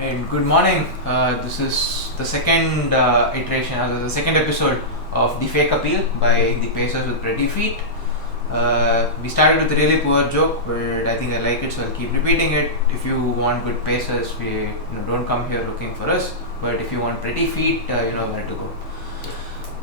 And good morning. This is the second iteration, the second episode of the fake appeal by the Pacers with pretty feet. We started with a really poor joke, but I think I like it, so I'll keep repeating it. If you want good Pacers, don't come here looking for us. But if you want pretty feet, you know where to go.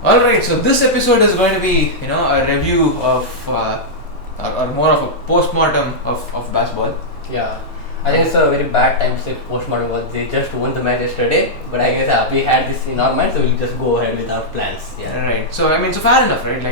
All right. So this episode is going to be, a review of, or more of a post-mortem of Bazball. Yeah, I think it's a very bad time to say postmortem was they just won the match yesterday, but I guess we had this in our mind, so we'll just go ahead with our plans. Yeah. Right. So so fair enough, right?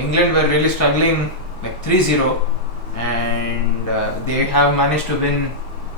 England were really struggling, 3-0, and they have managed to win.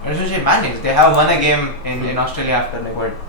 I should say managed. They have won a game in Australia after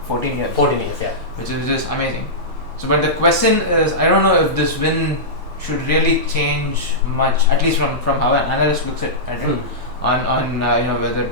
14 years. 14 years, yeah. Which is just amazing. So, but the question is, I don't know if this win should really change much, at least from how an analyst looks at it. On whether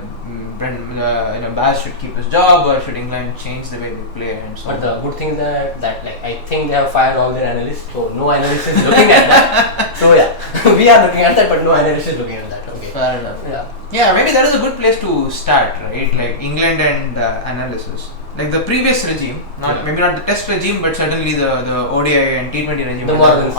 Baz should keep his job or should England change the way they play and so on. But the good thing is that I think they have fired all their analysts, so no analyst is looking at that. So yeah, we are looking at that, but no analyst is looking at that. Okay. Fair enough. Yeah. Yeah, maybe that is a good place to start, right? Like England and analysis. Like the previous regime, maybe not the test regime, but certainly the ODI and T20 regime. The Morgan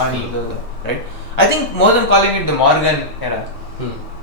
right? I think more than calling it the Morgan era,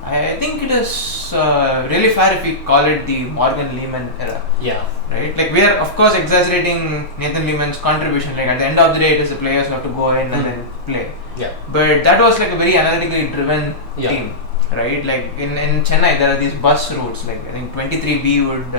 I think it is really fair if we call it the Morgan Lehman era. Yeah. Right? Like we are of course exaggerating Nathan Lehman's contribution. Like at the end of the day, it is the players who have to go in and then play. Yeah. But that was like a very analytically driven Yeah. team, right? Like in Chennai, there are these bus routes. Like I think 23B would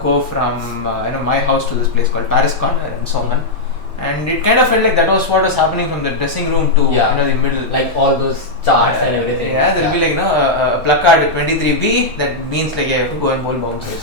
go from my house to this place called Paris Corner and so on. And it kind of felt like that was what was happening from the dressing room to the middle. Like all those charts and everything. Yeah, there'll be a placard with 23B that means you have to go and bowl bouncers.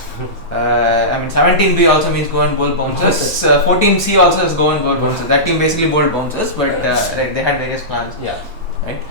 17B also means go and bowl bouncers. 14C also is go and bowl bouncers. That team basically bowled bouncers, but they had various plans. Yeah. Right.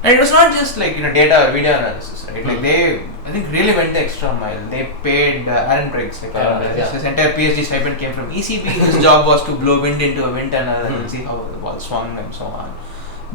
And it was not just data or video analysis, right? Like they, I think, really went the extra mile. They paid Aaron Briggs. His entire PhD stipend came from ECB. His job was to blow wind into a wind tunnel and see how the ball swung and so on.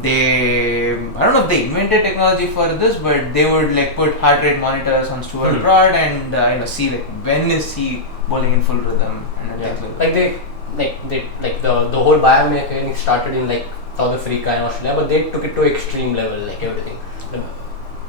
I don't know if they invented technology for this, but they would put heart rate monitors on Stuart Broad and see when is he bowling in full rhythm and things the whole biomechanics started in South Africa and Australia, but they took it to extreme level, everything.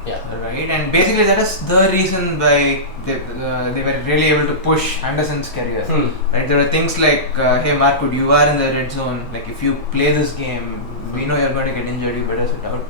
Yeah. Right, and basically that is the reason why they were really able to push Anderson's career. Right, there were things like, hey Markwood, you are in the red zone. If you play this game, we know you're going to get injured. You better sit out.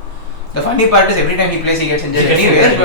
The funny part is every time he plays, he gets injured anyways.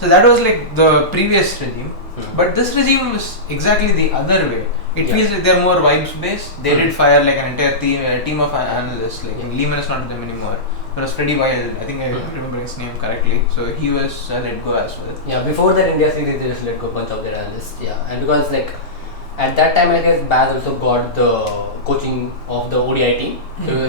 So that was the previous regime. But this regime was exactly the other way. It feels like they're more vibes based. They did fire an entire team of analysts. Lehman is not with them anymore. But it was pretty wild. I think I remember his name correctly. So he was let go as well. Yeah, before that India series they just let go a bunch of their analysts. Yeah, and because at that time I guess Baz also got the coaching of the ODI team. So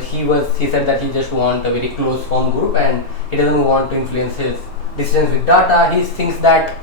he said that he just want a very close form group and he doesn't want to influence his decisions with data. He thinks that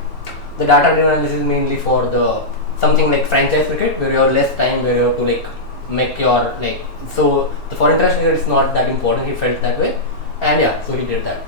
the data analysis is mainly for the something like franchise cricket where you have less time, where you have to make your so for international cricket it's not that important. He felt that way, and so he did that.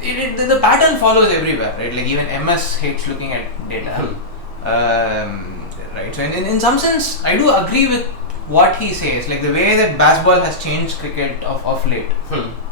The pattern follows everywhere, right? Even MS hates looking at data. Right. So in some sense, I do agree with what he says. The way that Bazball has changed cricket of late,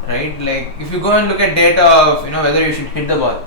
right? If you go and look at data of whether you should hit the ball.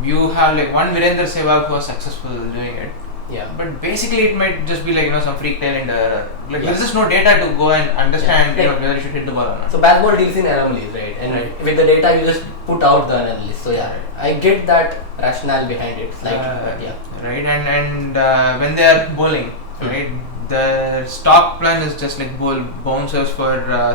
You have one Virender Sehwag who was successful doing it. Yeah. But basically it might just be some freak talent error. There's just no data to go and understand whether you should hit the ball or not. So Bazball deals in anomalies, right? And with the data you just put out the anomaly. So I get that rationale behind it slightly. Right, and when they are bowling, right, the stock plan is just bowl bouncers for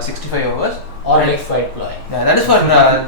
65 overs. Or fight ploy. Yeah, that is for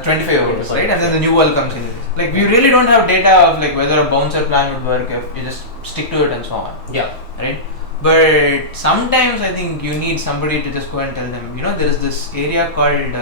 25 overs, right? And then the new ball comes in. We really don't have data of whether a bouncer plan would work if you just stick to it and so on. Yeah. Right? But sometimes I think you need somebody to just go and tell them, there is this area called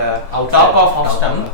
top of off stump.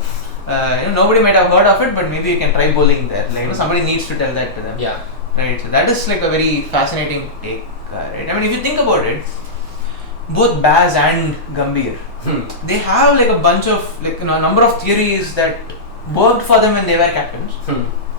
Nobody might have heard of it, but maybe you can try bowling there. Somebody needs to tell that to them. Yeah. Right? So that is a very fascinating take. Right? If you think about it, both Baz and Gambhir, they have a bunch of a number of theories that worked for them when they were captains,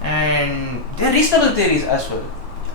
and they're reasonable theories as well.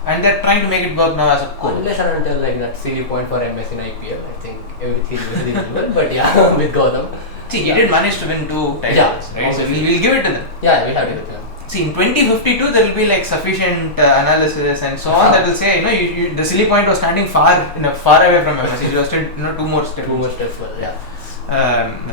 And they're trying to make it work now as a coach. Unless and until like that silly point for MS in IPL, I think everything is reasonable. But yeah, with Gautam. See, he did manage to win 2 titles, right? So we'll give it to them. Yeah, we'll have to give it to them. See, in 2052, there will be like sufficient analysis and so on that will say, you the silly point was standing far away from MS. He was still, 2 more steps. 2 more steps, well, yeah.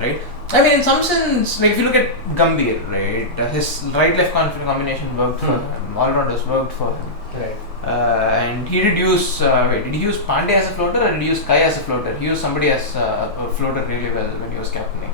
Right. I mean, in some sense, like if you look at Gambhir, right, his right-left combination worked for him. All-rounders worked for him. Right. And he did use, did he use Pandey as a floater or did he use Kai as a floater? He used somebody as a floater really well when he was captaining.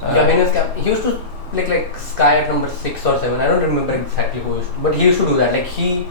When he was captain, he used to like Sky at number 6 or 7. I don't remember exactly who used to, but he used to do that. Like he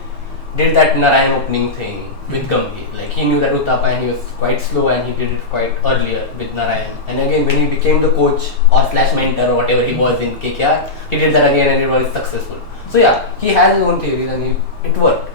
did that Narayan opening thing with Gambhir. Like he knew that Uthappa and he was quite slow and he did it quite earlier with Narayan. And again, when he became the coach or / mentor or whatever he was in KKR, he did that again and it was successful. So yeah, he has his own theories and it worked.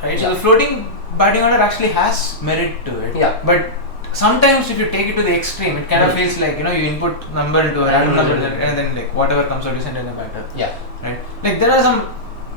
Right, so the floating batting order actually has merit to it. Yeah. But sometimes if you take it to the extreme, it kind of feels like, you input number into a random number and then like whatever comes out you send in the batter. Yeah. Right. Like there are some,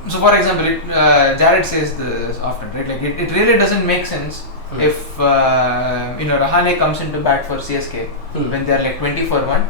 so for example, Jared says this often, right? Like it really doesn't make sense if, Rahane comes into bat for CSK when they are like 20 for 1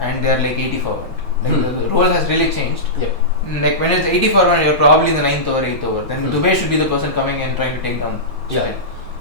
and they are like 80 for 1. Like the role has really changed. Yeah. Like when it's 80 for 1, you're probably in the 9th or 8th over. Then Dubey should be the person coming and trying to take down. Yeah.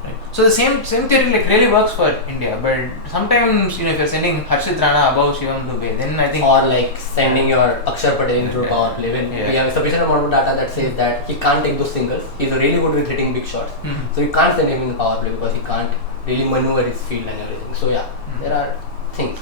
Right. So the same theory like really works for India, but sometimes if you're sending Harshit Rana above Shivam Dubey, then I think or like sending your Akshar Patel into a power play when we have sufficient amount of data that says that he can't take those singles. He's really good with hitting big shots, so you can't send him in the power play because he can't really maneuver his field and everything. So yeah, there are things.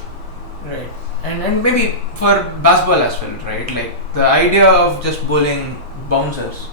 Right. And maybe for Bazball as well, right? Like the idea of just bowling bouncers,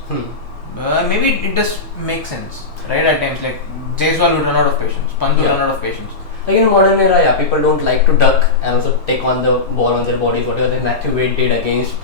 maybe it does make sense, right? At times, like Jaiswal would run out of patience, Pant would run out of patience. Like in modern era, people don't like to duck and also take on the ball on their bodies, whatever the Matthew Wade did against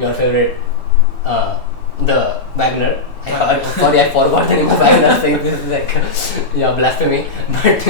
your favorite, the Wagner. Sorry, I forgot the name of Wagner, saying this is like, blasphemy. But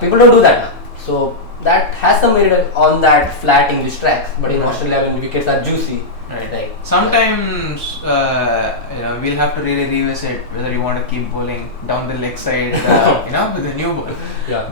people don't do that now. So that has some merit on that flat English tracks, but in Australia when wickets are juicy, right? Sometimes we'll have to really revisit whether you want to keep bowling down the leg side, with a new ball. Yeah.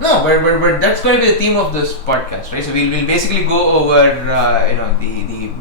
But that's going to be the theme of this podcast, right? So we'll basically go over the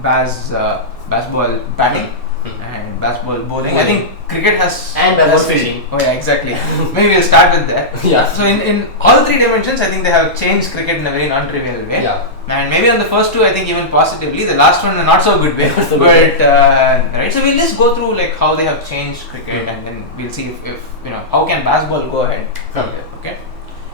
Bazball batting. And Bazball bowling. I think cricket has and Bazball fielding. Oh yeah, exactly. Maybe we'll start with that. Yeah. So in all 3 dimensions, I think they have changed cricket in a very non-trivial way. Yeah. And maybe on the first 2, I think even positively. The last one in a not so good way. Right. So we'll just go through like how they have changed cricket, and then we'll see if how can Bazball go ahead from there. Okay.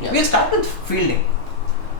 Yeah. We'll start with fielding.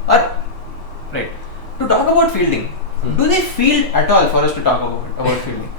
Right. To talk about fielding, do they field at all for us to talk about fielding?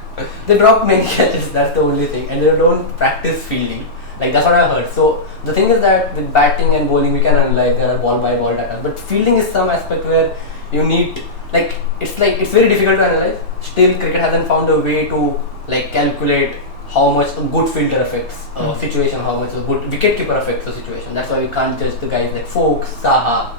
They drop many catches, that's the only thing, and they don't practice fielding. Like that's what I heard. So the thing is that with batting and bowling we can analyze, there are ball by ball data, but fielding is some aspect where you need it's very difficult to analyze. Still cricket hasn't found a way to calculate how much a good fielder affects a situation, how much a good wicketkeeper affects a situation. That's why we can't judge the guys like Folks, Saha.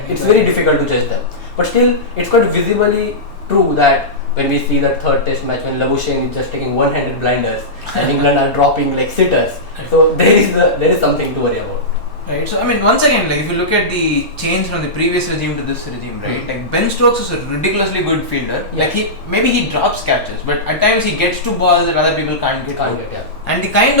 It's very difficult to judge them. But still it's quite visibly true that when we see that 3rd test match when Labuschagne is just taking one-handed blinders and England are dropping sitters, so there is something to worry about. Right. So I mean, once again, if you look at the change from the previous regime to this regime, right? Like Ben Stokes is a ridiculously good fielder. Yeah. Maybe he drops catches, but at times he gets to balls that other people can't get. Yeah. And the kind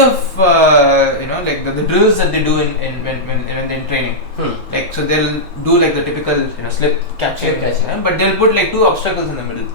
of the drills that they do when they're in training, so they'll do the typical slip catching, but they'll put 2 obstacles in the middle.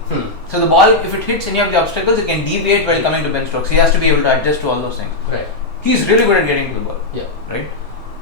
So the ball, if it hits any of the obstacles, it can deviate while coming to Ben Stokes. He has to be able to adjust to all those things. Right. He's really good at getting to the ball. Yeah. Right.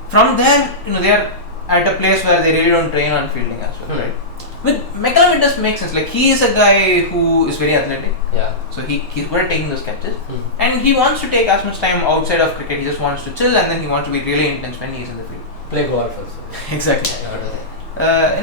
From there, they are at a place where they really don't train on fielding as well, right? With McCullum, it does make sense. He is a guy who is very athletic. Yeah. So he's good at taking those catches, and he wants to take as much time outside of cricket. He just wants to chill, and then he wants to be really intense when he's in the field. Play golf also. Exactly.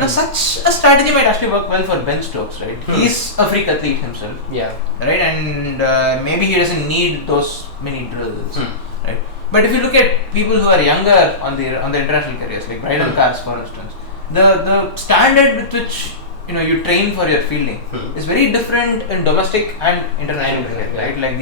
Such a strategy might actually work well for Ben Stokes, right? He's a freak athlete himself. Yeah. Right, and maybe he doesn't need those many drills, right? But if you look at people who are younger on their international careers, like Bridal Cars for instance, the standard with which you train for your fielding is very different in domestic and international cricket, right? Like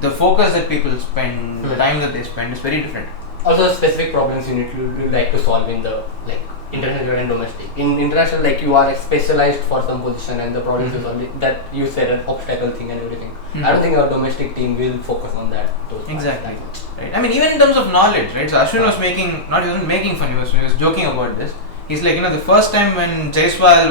the focus that people spend, the time that they spend is very different. Also, specific problems you need to like to solve in the like international and domestic. In international, like you are like, specialized for some position, and the problems you solve that you said an obstacle thing and everything. I don't think our domestic team will focus on that. Exactly. Right. I mean, even in terms of knowledge, right? So Ashwin was wasn't making fun. He was joking about this. He's like, the first time when Jaiswal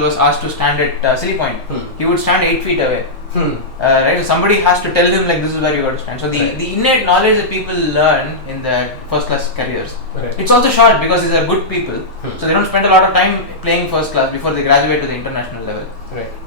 was asked to stand at silly point, he would stand 8 feet away. Right, somebody has to tell him like this is where you got to stand. So the innate knowledge that people learn in their first class careers, it's also short because these are good people. So they don't spend a lot of time playing first class before they graduate to the international level.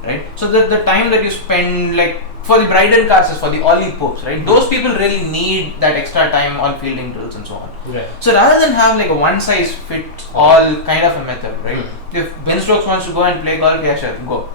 Right. So the time that you spend like for the Bryden Carses, for the Ollie Popes, right? Those people really need that extra time on fielding drills and so on. So rather than have like a one size fits all kind of a method, right? If Ben Stokes wants to go and play golf, yeah, sure, go.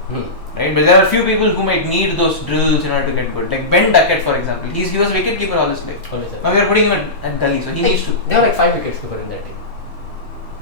Right, but there are a few people who might need those drills in order to get good. Like Ben Duckett, for example, he was wicket keeper all his life. Now we are putting him at Delhi, so he needs to. There are like 5 wickets keeper in that team.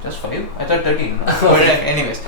Just 5? I thought 13. No? But like, anyways,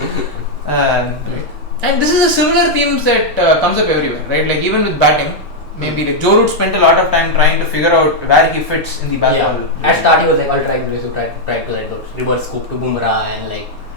right. And this is a similar themes that comes up everywhere, right? Like even with batting, maybe like Joe Root spent a lot of time trying to figure out where he fits in the Bazball. Yeah. At start he was like, I'll try to try to like reverse scoop to Bumrah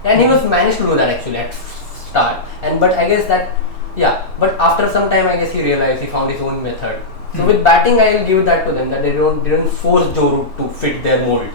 and he was managed to do that actually at start. But I guess that but after some time I guess he realized he found his own method. So with batting I'll give that to them that they didn't force Joe Root to fit their mold.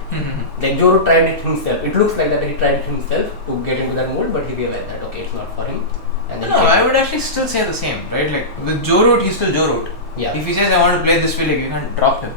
Like Joe Root tried it himself. It looks like that he tried it himself to get into that mold, but he realized that okay, it's not for him. And then I would actually still say the same, right? Like with Joe Root, he's still Joe Root. Yeah. If he says I want to play this field, like, you can't drop him.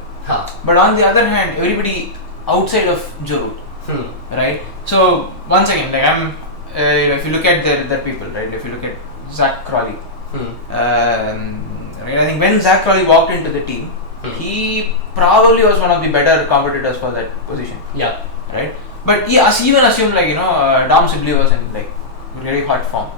But on the other hand, everybody outside of Joe Root, right? So once again, like if you look at their people, right? If you look at Zach Crawley, right? I think when Zach Crawley walked into the team, he probably was one of the better competitors for that position. Yeah. Right. But even assume like Dom Sibley was in like really hot form.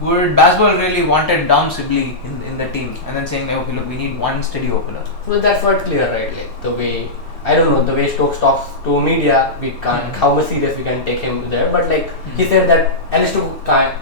Would Bazball really wanted Dom Sibley in the team and then saying, okay, look, we need one steady opener? Well, that's not clear, right? Like the way, I don't know, the way Stokes talks to media, we can't, how much serious we can take him there. But like he said that Alistair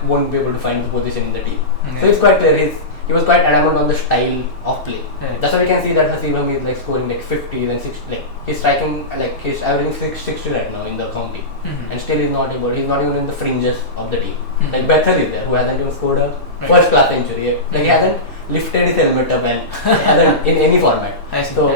won't be able to find his position in the team. So it's quite clear. He was quite adamant on the style of play. That's why we can see that Hasibam is like scoring like 50s and 60. Like he's striking, like he's averaging 660 right now in the county, and still he's not even in the fringes of the team. Like Bethel is there, who hasn't even scored a first class century. Like he hasn't lifted his helmet up and hasn't in any format. So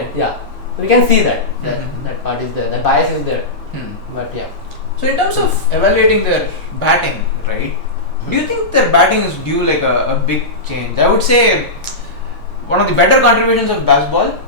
so we can see that that part is there, that bias is there. But yeah. So in terms of evaluating their batting, right? Do you think their batting is due like a big change? I would say one of the better contributions of Bazball.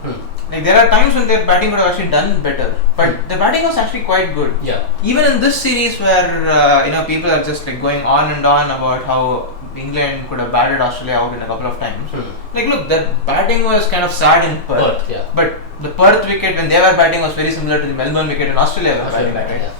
Like there are times when their batting would have actually done better, but their batting was actually quite good. Yeah. Even in this series where people are just like going on and on about how England could have batted Australia out in a couple of times. Like look, their batting was kind of sad in Perth. But the Perth wicket when they were batting was very similar to the Melbourne wicket in Australia were batting.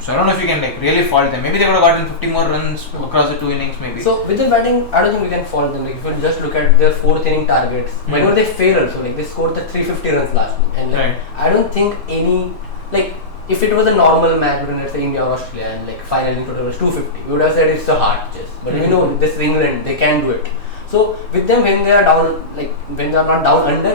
So I don't know if you can like really fault them. Maybe they would have gotten 50 more runs across the 2 innings maybe. So with their batting, I don't think we can fault them. Like if you just look at their 4th inning targets, whenever they fail also, like they scored the 350 runs last week. And like, I don't think any, like if it was a normal match between let's say India or Australia and like final inning total was 250, we would have said it's a hard chase. But we know this is England, they can do it. So with them when they are down, like when they are not down under,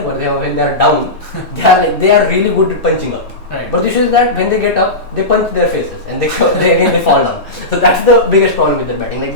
but when they are down, they are really good at punching up. But the issue is that when they get up, they punch their faces and they fall down. So that's the biggest problem with their batting. Like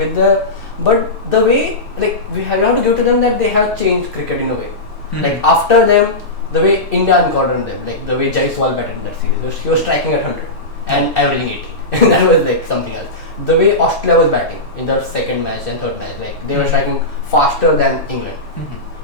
but the way like we have to give to them that they have changed cricket in a way. Like after them, the way India uncornered them, like the way Jaiswal batted in that series, he was striking at 100 and averaging 80. That was like something else. The way Australia was batting in their second match and third match, like they were striking faster than England.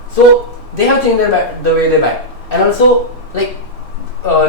So they have changed the way they bat, and also like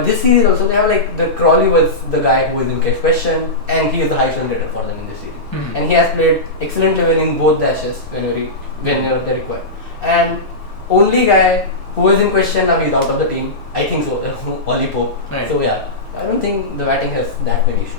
this series also they have like the Crawley was the guy who was in catch question, and he is the highest run getter for them in this series, and he has played excellent level in both the Ashes whenever they required. And only guy who is in question now he's out of the team. I think so, Ollie Pope. So yeah, I don't think the batting has that many issues.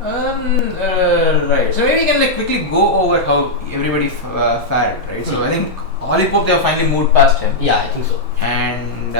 Right. So maybe we can like quickly go over how everybody fared, right? So I think Ollie Pope they have finally moved past him. Yeah, I think so. And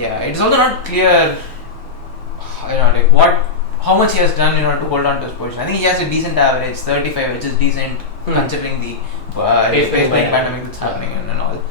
it's also not clear, like how much he has done in order to hold on to his position. I think he has a decent average, 35, which is decent considering the pace playing pandemic that's happening and all.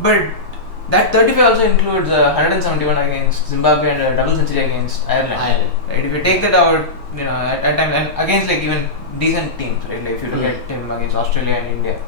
But that 35 also includes 171 against Zimbabwe and a double century against Ireland. Right? If you take that out, at times and against like even decent teams, right? Like if you look at him against Australia and India,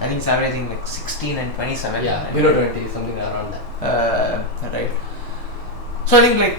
I think he's averaging like 16 and 27. Yeah, below 20, something around that. Right. So I think like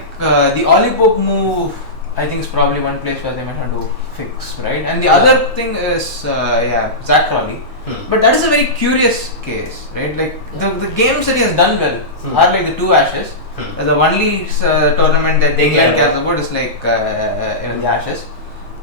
the Ollie Pope move, I think is probably one place where they might have to fix, right? And the other thing is, Zach Crawley. But that is a very curious case, right? Like the games that he has done well are like the 2 Ashes. The only tournament that England cares about is like the Ashes.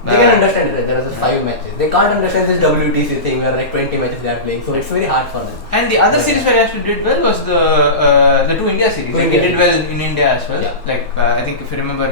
They can understand it. There are just 5 matches. They can't understand this WTC thing where like 20 matches they are playing. So it's very hard for them. And the other series where he actually did well was the 2 India series. Like he did well in India as well. Yeah. Like I think if you remember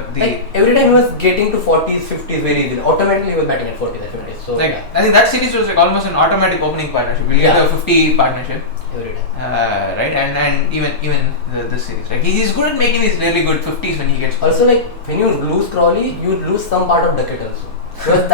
every time he was getting to 40s, 50s very easily. Automatically he was batting at 40s and 50s. So I think that series was like almost an automatic opening partnership. We'll get a 50 partnership. Every time. Right, and even this series, like he's good at making these really good 50s when he gets. Also, like when you lose Crawley, you lose some part of Duckett also. Because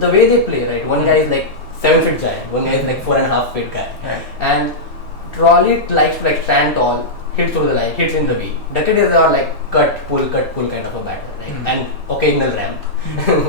the way they play, right? One guy is like 7 feet giant, one guy is like 4.5 feet guy, and Crawley likes to like stand tall, hit through the line, hits in the V. Duckett is like cut pull kind of a batter, right? And occasional ramp,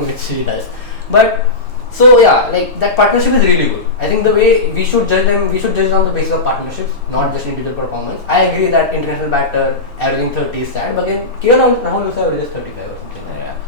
which he does. But so yeah, like that partnership is really good. I think the way we should judge them, we should judge on the basis of partnerships, not just individual performance. I agree that international batter averaging 30 is sad, but again, KL Rahul also averages 35 or something.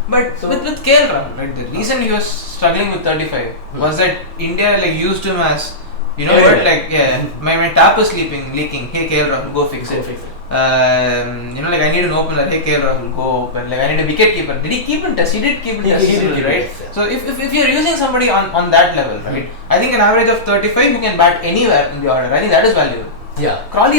But so with KL Rahul, right, the reason he was struggling with 35 was that India like used him as, my tap is leaking. Hey KL Rahul, go fix it. Like I need an opener. Hey KL Rahul, go open. Like I need a wicket keeper. Did he keep in test? He did keep in test, right? So if you're using somebody on that level, right, I think an average of 35 who can bat anywhere in the order, I think that is valuable. Yeah. Crawley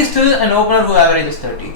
is still an opener who averages 30.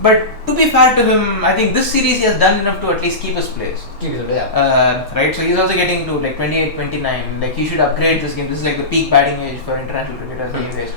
But to be fair to him, I think this series he has done enough to at least keep his place. Right, so he's also getting to like 28, 29. Like he should upgrade this game. This is like the peak batting age for international cricketers anyways.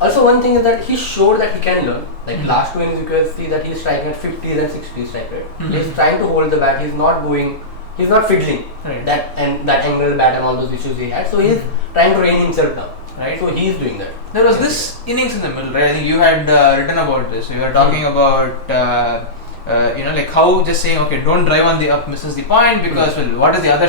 Also, one thing is that he showed that he can learn. Like last 2 innings, you can see that he's striking at 50s and 60s strike rate. He's trying to hold the bat. He's not fiddling that angle bat and all those issues he had. So he's trying to rein himself down. Right, so he's doing that. There was this innings in the middle, right? I think you had written about this. You were talking about, like how just saying, okay, don't drive on the up misses the point because, well, what is the other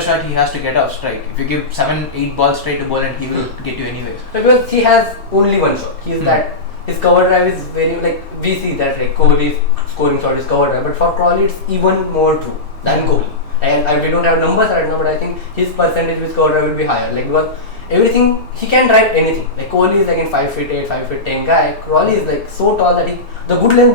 shot he has to get off strike? If you give 7-8 balls straight to Boland, he will get you anyways. Because he has only one shot. He's that his cover drive is very like we see that like Kohli's scoring shot is cover drive, but for Crawley it's even more true than Kohli. And we don't have numbers right now, but I think his percentage with cover drive will be higher. Like because everything, he can drive anything. Like Kohli is like in 5'8", 5'10" guy. Crawley is like so tall that the good length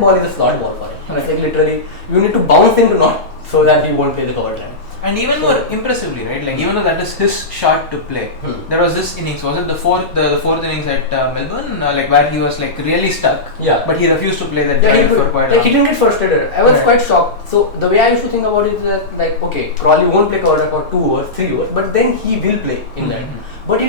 ball is a slot ball for him. It's like literally you need to bounce him to not so that he won't play the cover drive. And even more impressively, right? Like even though that is his shot to play, there was this innings. Was it the fourth innings at Melbourne? Like where he was like really stuck. Yeah. But he refused to play that drive for quite a long. He didn't get frustrated. I was quite shocked. So the way I used to think about it is that like okay, Crawley won't play cover drive for 2 overs, 3 overs, but then he will play in that. But he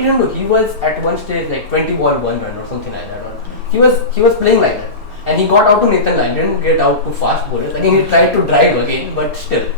didn't do. He was at one stage like 20 ball 1 run or something like that. He was playing like that, and he got out to Nathan Lyon. Didn't get out to fast bowlers. Again, he tried to drive again, but still,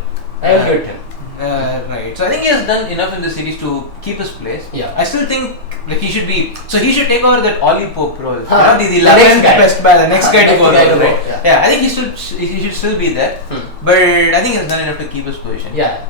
I will give it him. Right. So I think he has done enough in the series to keep his place. Yeah. I still think like he should be. So he should take over that Ollie Pope role. The 11th best guy, the next guy to go. Right? Yeah. I think he should still be there. But I think he has done enough to keep his position. Yeah.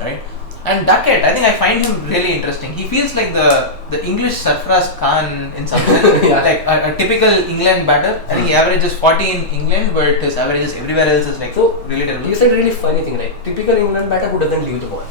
Right. And Duckett, I think I find him really interesting. He feels like the English Sarfaraz Khan in some sense, like a typical England batter. I think he averages 40 in England, but his averages everywhere else is like so really terrible. You said a really funny thing, right? Typical England batter who doesn't leave the ball.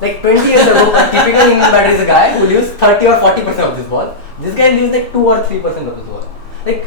Like 20 years ago, a typical England batter is a guy who leaves 30 or 40% of this ball. This guy leaves like 2 or 3% of this ball. Like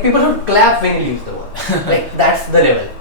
people should clap when he leaves the ball. Like that's the level.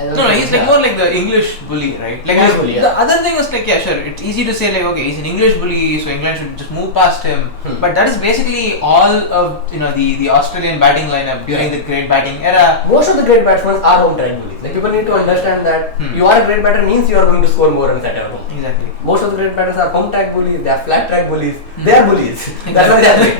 No, he's like more like the English bully, right? Like English bully, the other thing is like, yeah, sure, it's easy to say like, okay, he's an English bully, so England should just move past him. But that is basically all of the Australian batting lineup during the great batting era. Most of the great batsmen are home track bullies. Like people need to understand that you are a great batter means you are going to score more runs at your home. Exactly. Most of the great batters are home track bullies. They are flat track bullies. They are bullies. That's what they are doing.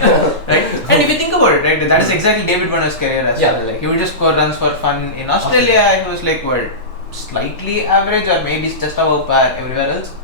Right? And if you think about it, right, that is exactly David Warner's career as well. Like he would just score runs for fun in Australia. He was like what slightly average or maybe it's just above par everywhere else.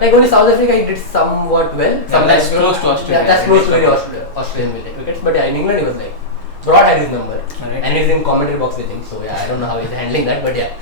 Like only South Africa he did somewhat well. Yeah, that's close to Australia. Yeah, that's close to very Australian wickets. But yeah, in England he was like Broad had his number, and he's in commentary box with him. So yeah, I don't know how he's handling that, but yeah.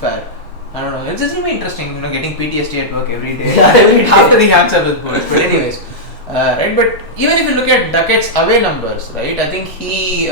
Fair. I don't know. It's just really interesting, getting PTSD at work every day. Yeah, every day. After the answer with both. But anyways, right. But even if you look at Duckett's away numbers, right? I think he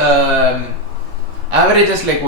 averages like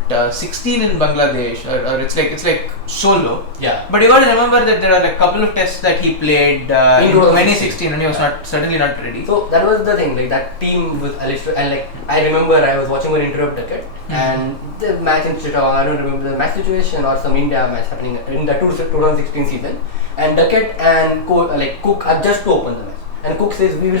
16 in Bangladesh, or it's like so low. Yeah. But you got to remember that there are like a couple of tests that he played in 2016, and he was certainly not ready. So that was the thing, like that team with Alistair, and like I remember I was watching one interview of Duckett, and the match in Chittagong, I don't remember the match situation or some India match happening in the 2016 season, and Duckett and Cook are just to open the match. And Cook says, we will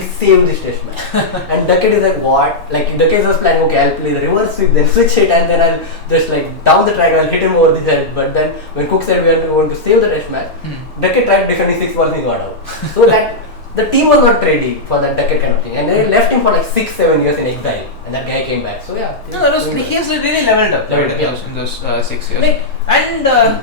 save this test match. And Duckett is like, what? Like, Duckett was planning, okay, I'll play the reverse sweep, then switch it, and then I'll just like down the track, I'll hit him over the head. But then when Cook said we are going to save the test match, Duckett tried defending 6 balls and he got out. So that the team was not ready for that Duckett kind of thing. And they left him for like 6-7 years in exile. And that guy came back. So yeah. He has really leveled up in those 6 years. And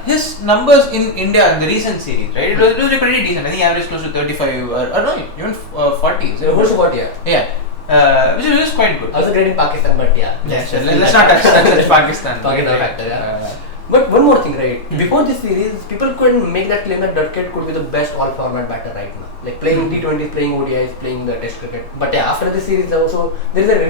his numbers in India in the recent series, right? It was pretty decent. I think he averaged close to 35 or no, even 40. Close to 40, yeah. Yeah. Which is quite good. Also great in Pakistan, but yeah. Let's not touch Pakistan. Pakistan factor, yeah. But one more thing, right? Before this series, people couldn't make that claim that Duckett could be the best all-format batter right now. Like playing T20s, playing ODIs, playing the Test cricket. But yeah, after this series also, there is a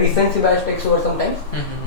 recency bias takes over sometimes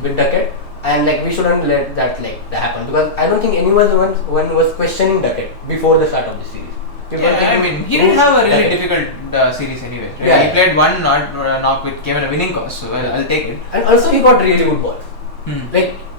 with Duckett. And like we shouldn't let that happen, because I don't think anyone was questioning Duckett before the start of the series. He didn't have a really difficult series anyway. Right? Yeah. He played one knock which came in a winning cost, so I'll take it. And also he got really good balls.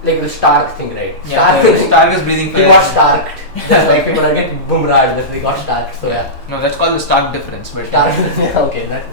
Like the Stark thing, right? Stark is breathing fire. He got Starked. Just like people are getting Bumrah, they got Starked, so yeah. No, that's called the Stark difference. But Stark, okay.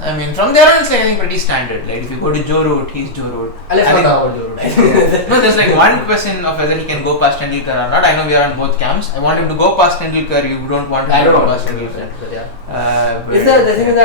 I mean, from there on, it's like I think pretty standard. Like if you go to Joe Root, he's Joe Root. Let's not talk about Joe Root. No, there's like one question of whether he can go past Tendulkar or not. I know we are on both camps. I want him to go past Tendulkar. You don't want him to go past Tendulkar.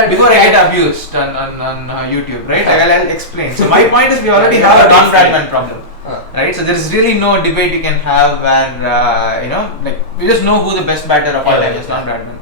Before I get abused on YouTube, right? I'll explain. So my point is, we already have a Don Bradman problem. Right, so there is really no debate you can have where we just know who the best batter of all time is, Don Bradman.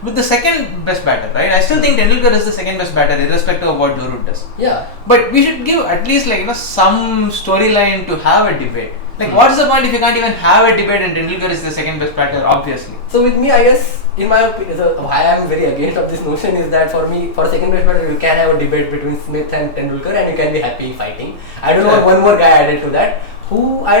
With the second best batter, right? I still think Tendulkar is the second best batter, irrespective of what Joe Root does. Yeah. But we should give at least some storyline to have a debate. Like, what's the point if you can't even have a debate and Tendulkar is the second best batter? Obviously. So with me, I guess, in my opinion, why I am very against of this notion is that for me, for second best batter, you can have a debate between Smith and Tendulkar, and you can be happy fighting. I don't want one more guy added to that, who I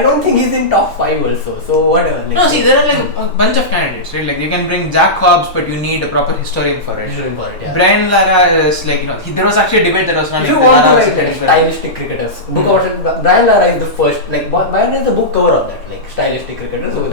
don't think he's in top 5 also. So whatever. No, see, there are like a bunch of candidates, right? Like you can bring Jack Hobbs, but you need a proper historian for it. Yeah. Brian Lara is like, there was actually a debate that was running. If you want to write stylistic cricketers, book about Brian Lara is the first. Like Brian is the book cover of that, like stylistic cricketers, or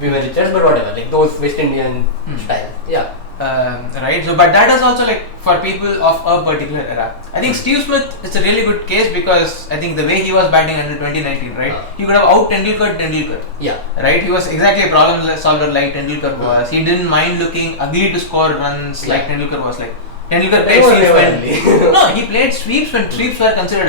Vivian Richards, but whatever, like those West Indian style. Yeah. Right, so but that is also like for people of a particular era. I think Steve Smith is a really good case because I think the way he was batting until 2019, right? He could have out Tendulkar. Yeah. Right, he was exactly a problem solver like Tendulkar was. He didn't mind looking ugly to score runs like Tendulkar was. Like Tendulkar played sweeps when no, he played sweeps when sweeps were considered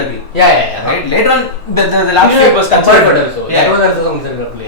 ugly. Yeah. Right, later on the last sweep was considered. Also. Yeah. That was also considered ugly.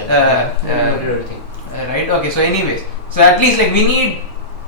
Right. Okay. So, anyways, so at least like we need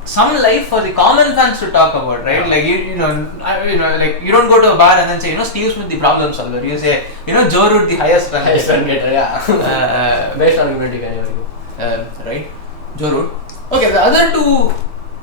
some life for the common fans to talk about, right? Like you don't go to a bar and then say, Steve Smith the problem solver. You say, Joe Root the highest run getter. Yeah. Best argument you can ever give. Right, Joe Root. Okay, the other two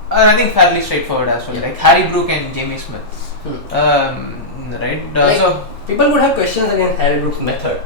are I think fairly straightforward as well, like Harry Brook and Jamie Smith. Right. So people would have questions against Harry Brook's method,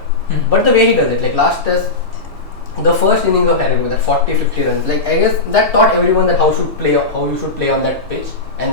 but the way he does it, like last test. The first innings of Harry Brook, that 40-50 runs, like I guess that taught everyone that how you should play on that pitch. And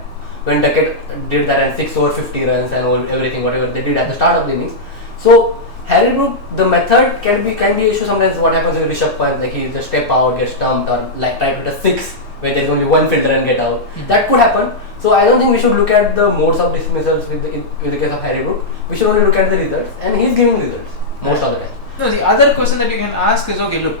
when Duckett did that and 6 over 50 runs and everything, whatever they did at the start of the innings. So Harry Brook, the method can be an issue sometimes. What happens with Rishabh Pant, like he just step out, get stumped, or like try to hit a 6 where there's only one fielder and get out. That could happen. So I don't think we should look at the modes of dismissals with the case of Harry Brook. We should only look at the results, and he's giving results most of the time. No, the other question that you can ask is, okay, look,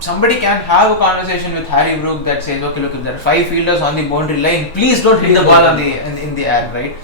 somebody can have a conversation with Harry Brook that says, okay, look, if there are 5 fielders on the boundary line, please don't hit the ball in the air, right?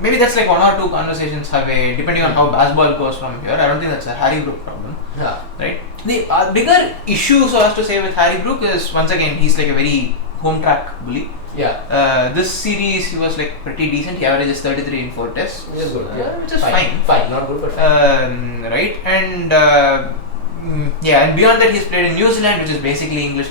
Maybe that's like one or two conversations away, depending on how Bazball goes from here. I don't think that's a Harry Brook problem. Yeah. Right? The bigger issue, so as to say, with Harry Brook is, once again, he's like a very home track bully. Yeah. This series, he was like pretty decent. He averages 33 in 4 tests. Which is good. Which is fine. Fine, not good, but fine. Right? And and beyond that, he's played in New Zealand, which is basically English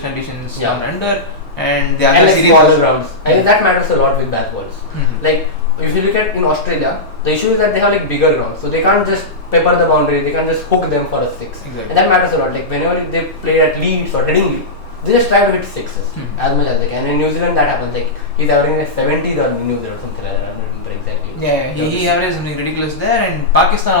conditions down under. And the other like series smaller grounds. I think that matters a lot with Bazballs. Like, if you look at in Australia, the issue is that they have like bigger grounds, so they can't just pepper the boundary, they can't just hook them for a 6. Exactly. And that matters a lot. Like, whenever they play at Leeds or Headingley, they just try to hit 6s as much as they can. In New Zealand, that happens. Like, he's averaging like 70s or New Zealand or something like that. I don't remember exactly. Yeah, he averaged something ridiculous there. And Pakistan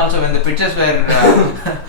also, when the pitches were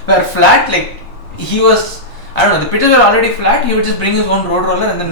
were flat, like he was. I don't know, the pitches were already flat, he would just bring his own road roller and then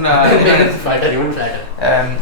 flatter, even flatter.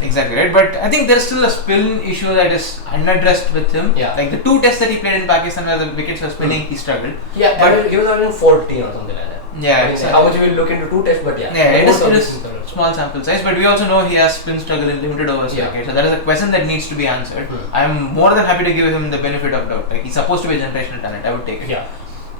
Exactly, right? But I think there's still a spin issue that is unaddressed with him. Yeah. Like the 2 tests that he played in Pakistan where the wickets were spinning, he struggled. Yeah, but he was only in 14 or something like that. Yeah, exactly. How much we will look into 2 tests, but it is small sample size, but we also know he has spin struggle in limited overs cricket. So that is a question that needs to be answered. I am more than happy to give him the benefit of doubt. Like, he's supposed to be a generational talent, I would take it. Yeah.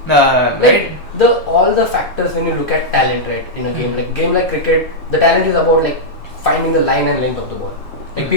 Right? All the factors when you look at talent, right, in a game like cricket, the talent is about like finding the line and length of the ball. Like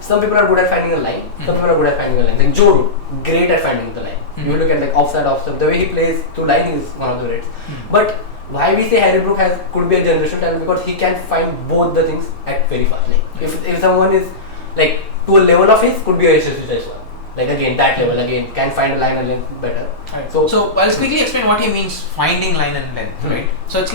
some people are good at finding a line, some people are good at finding a line. Like Joe Root, great at finding the line. You look at like offside, the way he plays to line is one of the greats. But why we say Harry Brook could be a generational talent, because he can find both the things at very fast. Like if someone is like to a level of his, could be a Yashasvi one. Like again, that level again can find a line and length better. Right. So I'll quickly explain what he means finding line and length, right? So it's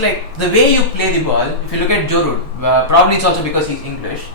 like the way you play the ball. If you look at Joe Root, probably it's also because he's English,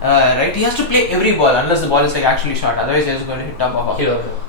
right? He has to play every ball unless the ball is like actually short. Otherwise, he's going to hit top off.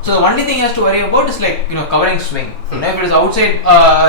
So the only thing he has to worry about is like covering swing. If it is outside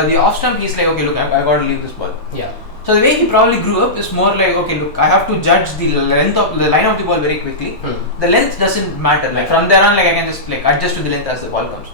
the off stump, he's like, okay, look, I got to leave this ball. Yeah. So the way he probably grew up is more like, okay, look, I have to judge the length of the line of the ball very quickly. The length doesn't matter. Like from there on, like I can just like adjust to the length as the ball comes.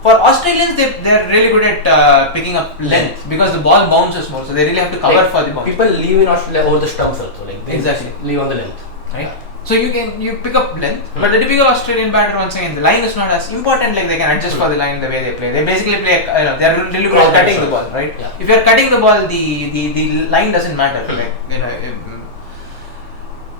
For Australians, they're really good at picking up length because the ball bounces more, so they really have to cover for the bounce. People leave in Australia over the stumps also, like they exactly leave on the length, right? Yeah. So you pick up length, but the typical Australian batter, once again, the line is not as important. Like they can adjust for the line the way they play. They basically play. They're really good at cutting the ball, right? Yeah. If you're cutting the ball, the line doesn't matter. Like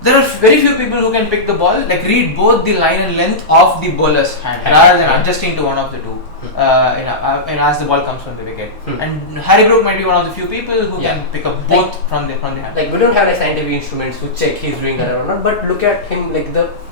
there are very few people who can pick the ball, like read both the line and length of the bowler's hand, rather than adjusting to one of the two. As the ball comes from the wicket, and Harry Brook might be one of the few people who can pick up both from the hand. Like we don't have like scientific instruments to check he's doing that or not, but look at him like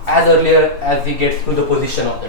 as earlier as he gets to the position of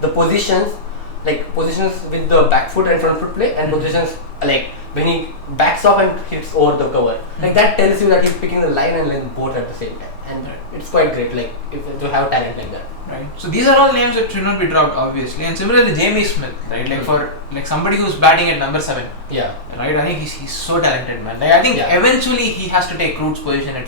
the positions with the back foot and front foot play, and positions like when he backs off and hits over the cover, like that tells you that he's picking the line and length both at the same time, and it's quite great. Like if to have talent like that. Right. So these are all names that should not be dropped, obviously. And similarly, Jamie Smith, right? Like for like somebody who's batting at number 7. Yeah. Right. I think he's so talented, man. Like I think eventually he has to take Root's position at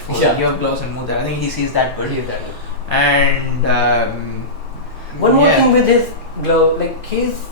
4, give gloves and move there. I think he's that good. He is that good. And one more thing with his glove, like he's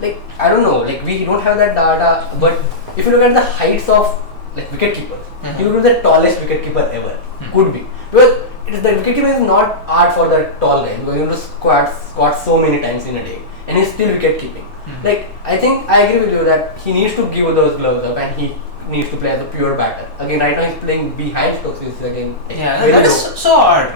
like I don't know, like we don't have that data, but if you look at the heights of like wicket keepers, he would be the tallest wicket keeper ever. Could be because. The wicketkeeper is not art for the tall guy because you have to squat so many times in a day, and he's still wicket keeping. Like I think I agree with you that he needs to give those gloves up and he needs to play as a pure batter. Again, right now he's playing behind Stokes. Again, that is so hard,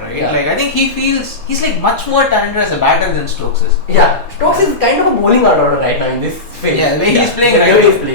right? Yeah. Like I think he feels he's like much more talented as a batter than Stokes is. Yeah, Stokes is kind of a bowling order right now in this phase. Yeah, the way he's playing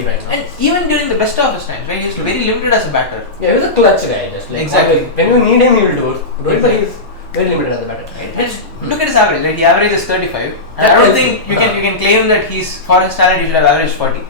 right now. And even during the best of his times, right, he's very limited as a batter. Yeah, he's a clutch guy. Just like exactly. When you need him, he will do it. But he's very limited as a batter. Right? Look at his average. Like he averages 35. And I don't think you can claim that he's for his talent he should have averaged 40.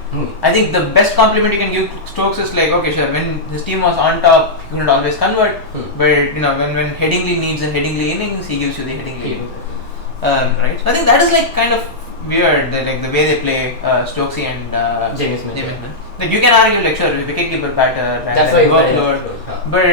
I think the best compliment you can give Stokes is like, okay, sure, when his team was on top, he couldn't always convert. But when Headingley needs a Headingley innings, he gives you the Headingley innings. Right. So I think that is like kind of weird, like the way they play Stokesy and Jamie Smith. Like you can argue like sure, wicketkeeper batter and that's why workload, but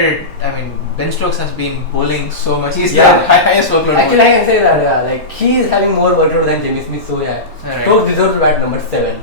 I mean Ben Stokes has been bowling so much. He's the highest workload. Actually, I can say that like he is having more workload than Jamie Smith. So Stokes deserves to bat number 7.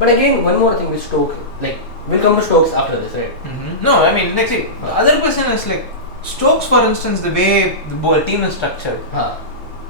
But again, one more thing with Stokes, like we'll come to Stokes after this, right? No, I mean, like see, the other question is like Stokes, for instance, the way the team is structured.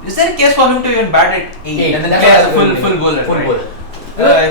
is there a case for him to even bat at 8 and then play as a full bowler? Full right? bowler.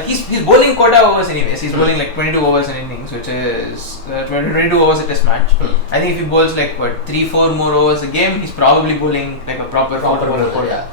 He's bowling quota overs anyways. He's bowling like 22 overs in innings, which is 22 overs a test match. I think if he bowls like 3-4 more overs a game, he's probably bowling like a proper bowler quota.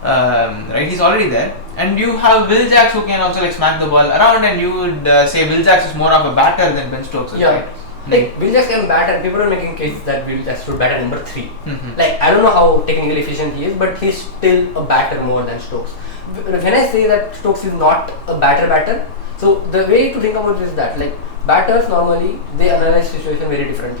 Right, he's already there, and you have Will Jacks who can also like smack the ball around, and you would say Will Jacks is more of a batter than Ben Stokes is, right? Like Will Jacks can bat, and people are making cases that Will Jacks should bat at number 3. Like I don't know how technically efficient he is, but he's still a batter more than Stokes. When I say that Stokes is not a batter, so the way to think about this is that like batters normally they analyze situation very differently.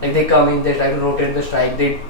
Like they come in, they try to rotate the strike, they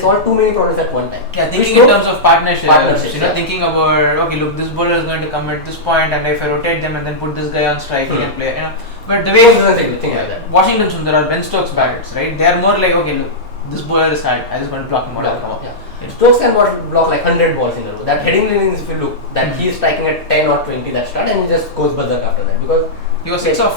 solve too many problems at one time. Yeah, thinking in terms of partnerships, thinking about okay, look, this bowler is going to come at this point, and if I rotate them and then put this guy on strike, he can play. But the way thing like that. Washington Sundar or Ben Stokes batters, right? They are more like okay, look, this bowler is hard, I'm just going to block him out. Stokes can block like 100 balls in a row. That heading innings, if you look, that he is striking at 10 or 20 that start, and he just goes berserk after that because he was 6 of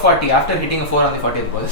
40 after hitting a 4 on the 40th ball.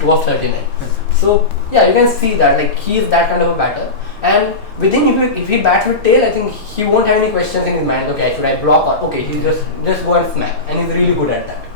2 of 39. So yeah, you can see that like he is that kind of a batter, and within if he bats with tail, I think he won't have any questions in his mind. Okay, should I block or okay, he just go and smack, and he's really good at that.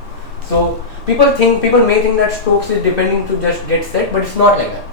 So people may think that Stokes is depending to just get set, but it's not like that.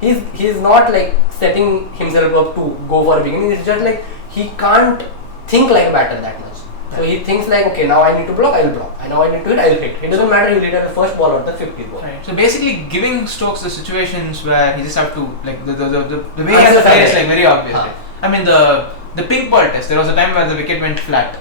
He's not like setting himself up to go for a beginning. It's just like he can't think like a batter that much. So he thinks like, okay, now I need to block, I'll block. I know I need to hit, I'll hit. It doesn't matter if he hit at the first ball or the 50th ball. Right. So basically, giving Stokes the situations where he just have to like the way he has to play is like very obvious. Right? I mean the pink ball test. There was a time where the wicket went flat,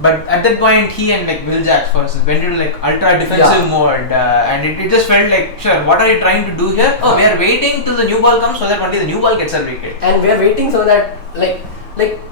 but at that point he and like Will Jacks, for instance, went into like ultra defensive mode, and it just felt like, sure, what are you trying to do here? Oh, we are waiting till the new ball comes so that only the new ball gets a wicket. And we are waiting so that like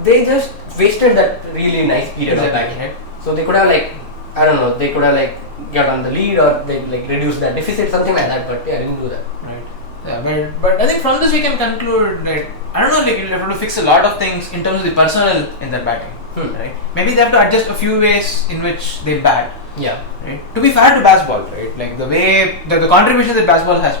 they just wasted that really nice period of batting. Right? So they could have like, I don't know, they could have like got on the lead or they like reduced that deficit, something like that. But yeah, didn't do that. Right. Yeah, but I think from this we can conclude that I don't know, like you'll have to fix a lot of things in terms of the personnel in their batting. Right? Maybe they have to adjust a few ways in which they bat. Yeah. Right. To be fair to Bazball, right? Like the way the contribution that Bazball has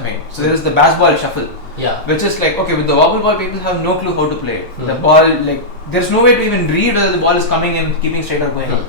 made. So there is the Bazball shuffle. Yeah. Which is like, okay, with the wobble ball, people have no clue how to play it. The ball, like, there's no way to even read whether the ball is coming in, keeping straight or going up.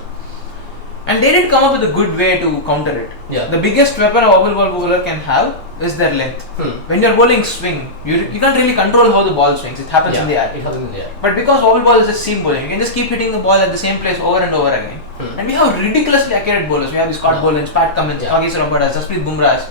And they did come up with a good way to counter it. Yeah. The biggest weapon a wobble ball bowler can have is their length. When you're bowling swing, you can't really control how the ball swings. It happens in the air. It happens in the air. But because wobble ball is just seam bowling, you can just keep hitting the ball at the same place over and over again. And we have ridiculously accurate bowlers. We have Scott Boland, Pat Cummins, Hagis Rambadas, Jasprit Bumrah,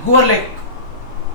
who are like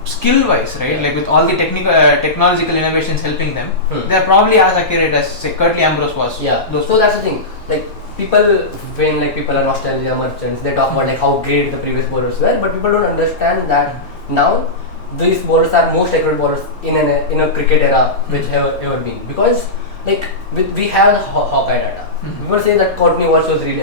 skill-wise, right? Like with all the technological innovations helping them, they are probably as accurate as say Curtly Ambrose was. Yeah. So that's the thing. Like when like people are nostalgia merchants, they talk about like how great the previous bowlers were, but people don't understand that now these bowlers are most accurate bowlers in a cricket era which have ever been, because like we have Hawkeye data. People say that Courtney Walsh was really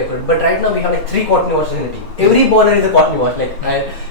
accurate, but right now we have like 3 Courtney Walshes in the team. Every bowler is a Courtney Walsh.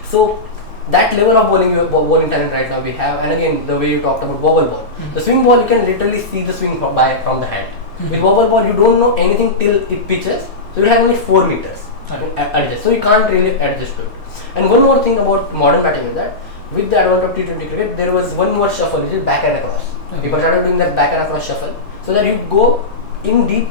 So that level of bowling talent right now we have, and again the way you talked about wobble ball, the swing ball you can literally see the swing from the hand. With wobble ball you don't know anything till it pitches, so you have only 4 meters adjust, so you can't really adjust to it. And one more thing about modern batting is that with the advent of T20 cricket, there was one more shuffle, which is back and across. People started doing that back and across shuffle, so that you go in deep,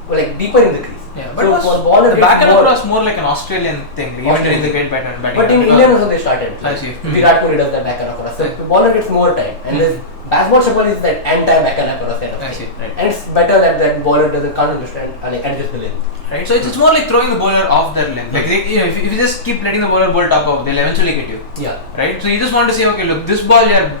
like deeper in the crease. Yeah, but the back and across more like an Australian thing, even during the great batting. But in India also they started. I see. Virat Kohli does that back and across. So the bowler gets more time, and this Bazball shuffle is that anti-back and across kind of thing. I see. Right. And it's better that bowler can't understand and adjust the length. Right, so it's more like throwing the bowler off their length. Like if you just keep letting the bowler bowl top off, they'll eventually get you. Yeah. Right. So you just want to say, okay, look, this ball here,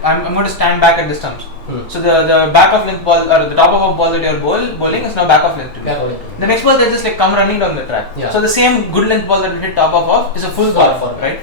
I'm going to stand back at this stumps. So the back of length ball or the top of a ball that you're bowling is now back of length to me. The next ball they just like come running down the track. Yeah. So the same good length ball that will hit top of is a full ball, right?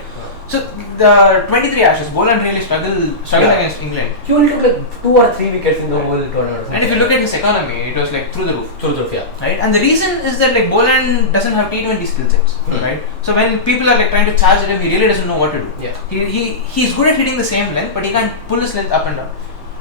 So the 23 Ashes, Boland really struggled against England. He only took like 2 or 3 wickets in the whole tournament. And if you look at his economy, it was like through the roof. Yeah. Right? And the reason is that like Boland doesn't have T20 skill sets, right? So when people are like trying to charge at him, he really doesn't know what to do. Yeah. He's good at hitting the same length, but he can't pull his length up and down.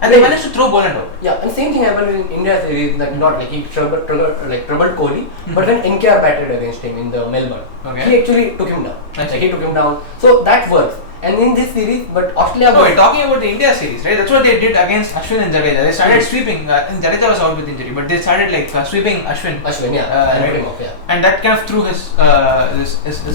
And they managed to throw Boland out. Yeah, and same thing happened in India series, like not like he troubled Kohli, but when NKR batted against him in the Melbourne, he actually took him down. He took him down. So that works. And in this series, but Australia. No, we're talking about the India series, right? That's what they did against Ashwin and Jadeja. They started sweeping. I think Jadeja was out with injury, but they started like sweeping Ashwin. Ashwin, yeah, right? him off, yeah. And that kind of threw his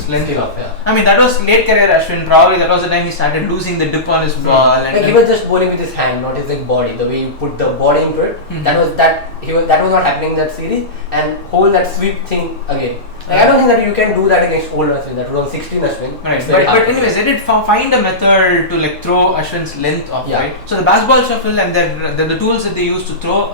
length off. Yeah. I mean, that was late career Ashwin. Probably that was the time he started losing the dip on his ball. And like he was just bowling with his hand, not his like body. The way you put the body into it, that was not happening in that series. And whole that sweep thing again. Like, I don't think that you can do that against old Ashwin. That was 16 Ashwin. Right. But anyways, they did find a method to like throw Ashwin's length off. Yeah. Right. So the Bazball shuffle and the tools that they use to throw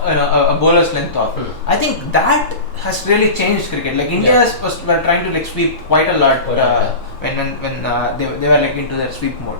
a bowler's length off. I think that has really changed cricket. Like India were trying to like sweep quite a lot when they were like into their sweep mode.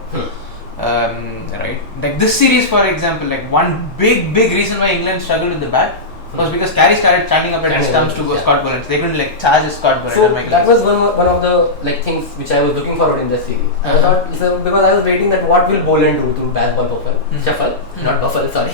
Right. Like this series, for example, like one big reason why England struggled with the bat was because Carey started standing up at his stumps to go Scott Boland. They couldn't like charge his Scott Boland. So that was one of the like things which I was looking forward in this series. I thought because I was waiting that what will Boland do through Bazball shuffle, not buffle, sorry.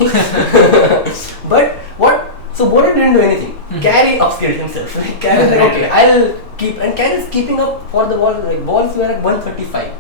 But what? So Boland didn't do anything. Carey upskilled himself. Like, Carey is like, okay, I'll keep, and Carey is keeping up for the ball. Like balls were at 135.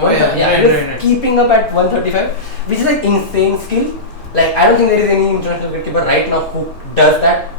Right. Keeping up at 135, which is like insane skill. Like I don't think there is any international wicketkeeper right now who does that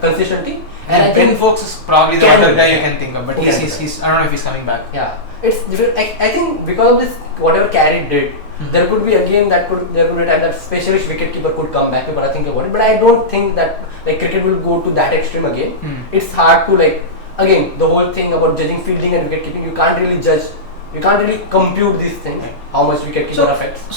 consistently. And Ben Foakes is probably the other guy you can think of, but he's I don't know if he's coming back. Yeah, it's different. I think because of this, whatever Carey did, there could be a game there could be a time that specialist wicketkeeper could come back. People are thinking about it, but I don't think that like cricket will go to that extreme again. It's hard to like again the whole thing about judging fielding and wicketkeeping. You can't really judge. You can't really compute these things, how much wicketkeeper affects.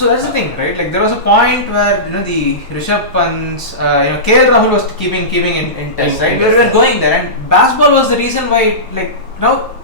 So that's the thing, right? Like there was a point where the Rishabh Pants, KL Rahul was keeping in test, right? We were going there, and Bazball was the reason why, like now,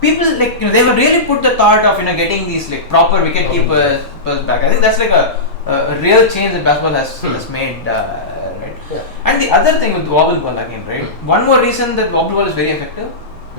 people like they were really put the thought of getting these like proper wicketkeepers back. I think that's like a real change that Bazball has made, right? Yeah. And the other thing with the wobble ball again, right? One more reason that wobble ball is very effective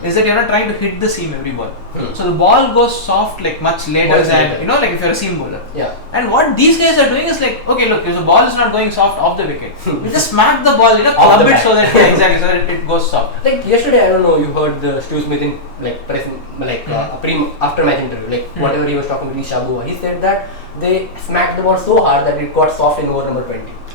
is that you're not trying to hit the seam every ball. So the ball goes soft like much later than like if you're a seam bowler. Yeah. And what these guys are doing is like, okay, look, if the ball is not going soft off the wicket, you just smack the ball, club it so that it goes soft. Like yesterday, I don't know, you heard the Stu Smith in like after match interview, like whatever he was talking with Shabu, he said that they smacked the ball so hard that it got soft in over number 20.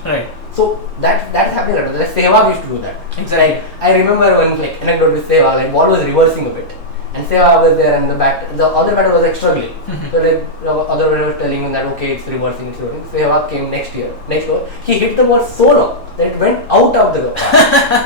Right. So that's happening right now. Like Sehwag used to do that. Exactly. Like, I remember when like anecdote with Sehwag, like ball was reversing a bit, and Sehwag was there, and the other batter was like struggling. So like the other batter was telling him that okay, it's reversing. Sehwag came next over, he hit the ball so long that it went out of the ground.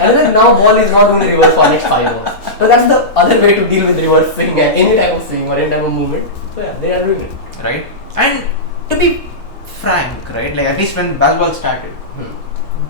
And then now ball is not going to reverse for next 5 overs. So that's the other way to deal with reverse swing and any type of swing or any type of movement. So yeah, they are doing it. Right. And to be frank, right, like at least when Bazball started,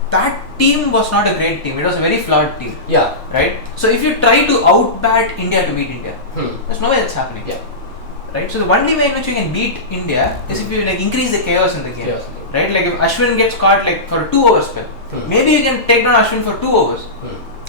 that team was not a great team. It was a very flawed team. Yeah. Right? So if you try to outbat India to beat India, there's no way that's happening. Yeah. Right? So the only way in which you can beat India is if you like increase the chaos in the game. Right? Like if Ashwin gets caught like for a 2-over spell, maybe you can take down Ashwin for 2 overs.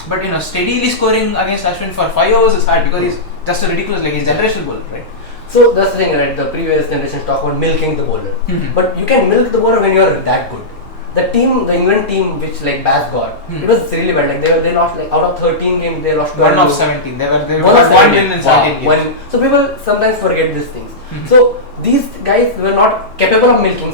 But steadily scoring against Ashwin for 5 overs is hard because he's just a ridiculous, like he's generational bowler, right? So that's the thing, right? The previous generations talk about milking the bowler. But you can milk the bowler when you're that good. The England team which like Baz got, it was really bad. Like they lost like out of 13 games they lost 12. 1 of 17. They were one win in 17 games. So people sometimes forget these things. So these guys were not capable of milking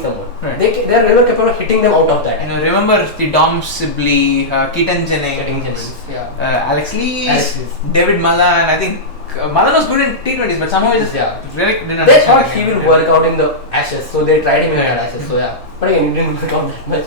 someone. Right. They are never capable of hitting them out of that. Remember the Dom Sibley, Keaton Jennings, Alex Lees, David Malan. I think Malan was good in T20s, but somehow he just really didn't understand. They thought he will work out in the Ashes, so they tried him in the Ashes. So yeah, but again, it didn't work out that much.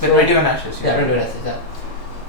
The 21 Ashes. Yeah, 21 Ashes. Yeah.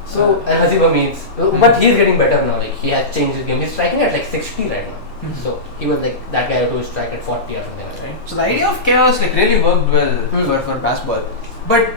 So and Haseeb Hameed's, but he's getting better now. Like he has changed his game. He's striking at like 60 right now. So he was like that guy who strike at 40 or something like that. Right? So the idea of chaos like really worked well for Bazball, but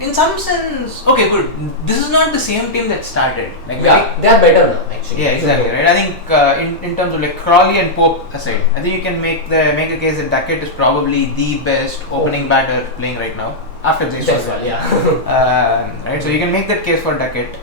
in some sense, okay, good. This is not the same team that started. Like they are better now actually. Yeah, exactly. Right. I think in terms of like Crawley and Pope aside, I think you can make a case that Duckett is probably the best opening batter playing right now after Jaiswal. Yeah. Right. So you can make that case for Duckett.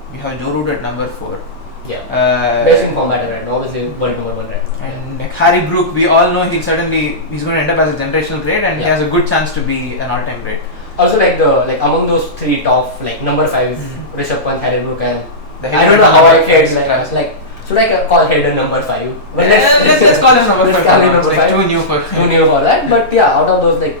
We have Joe Root at number 4. Yeah. Best in form batter right now, obviously world number 1 right now. And like Harry Brook, we all know he's going to end up as a generational great, and he has a good chance to be an all-time great. Also, like among those 3 top, like number 5 is Rishabh Pant, Harry Brook, and I don't know how I felt like Should I call header number 5? But let's call him number 5. Number like 5. Too new for that. But yeah, out of those, like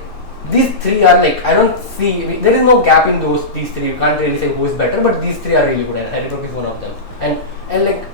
these three are like, I don't see, there is no gap in these three. You can't really say who is better, but these three are really good, and Harry Brook is one of them. And like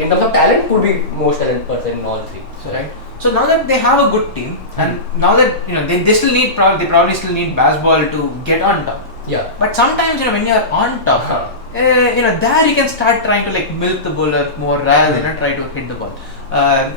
in terms of talent, could be most talented person in all three. So, right. So now that they have a good team, and now that they still need they probably still need Bazball to get on top. Yeah. But sometimes when you're on top, there you can start trying to like milk the bowler more rather than try to hit the ball.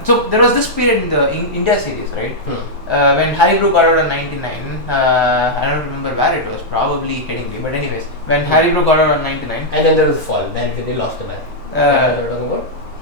So there was this period in the India series, right? When Harry Brook got out on 99, I don't remember where it was, probably Headingley, but anyways, when Harry Brook got out on 99, and then there was a fall. Then they lost the match.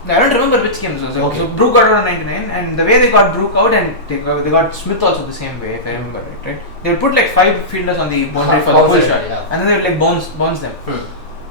I don't remember which games it was. Okay. So Brook got out on 99, and the way they got Brook out, and they got Smith also the same way, if I remember right? They would put like 5 fielders on the boundary for the full shot, and then they would like bounce them.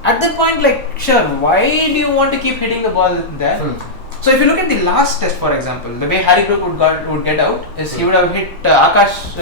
At that point, like, sure, why do you want to keep hitting the ball there? So if you look at the last test, for example, the way Harry Brook would get out is he would have hit Akash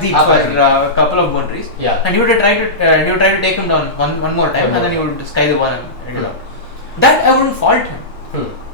Deep for a couple of boundaries, and he would try to take him down one more time, and then he would sky the ball and get out. That I wouldn't fault him,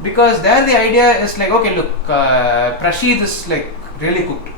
because there the idea is like, okay, look, Prashid is like really cooked.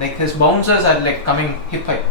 Like his bouncers are like coming hip high.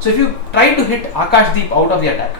So if you try to hit Akash Deep out of the attack,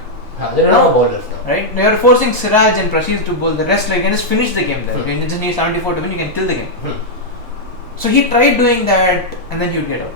there are no bowlers now. Right? You are forcing Siraj and Prashid to bowl. The rest, like, you can just finish the game there. You just need 74 to win, you can kill the game. So he tried doing that, and then he would get out.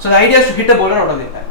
So the idea is to hit a bowler out of the attack.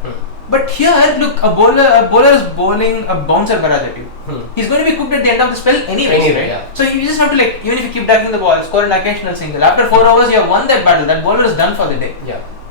But here, look, a bowler is bowling a bouncer barrage at you. He's going to be cooked at the end of the spell anyways, right? So you just have to, like, even if you keep ducking the ball, score an occasional single. After 4 overs, you have won that battle. That bowler is done for the day.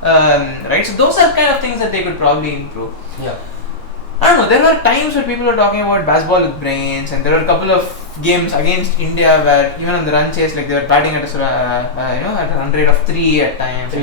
Right? So those are kind of things that they could probably improve. I don't know, there were times where people were talking about Bazball with brains, and there were a couple of games against India where even on the run chase, like they were batting at a at a run rate of 3 at times.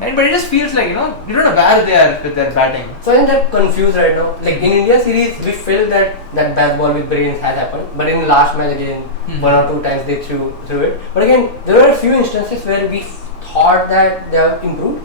Right? But it just feels like, you don't know where they are with their batting. So I'm that confused right now. Like in India series, we felt that Bazball with brains has happened, but in the last match again, 1 or 2 times they threw it. But again, there were a few instances where we thought that they have improved.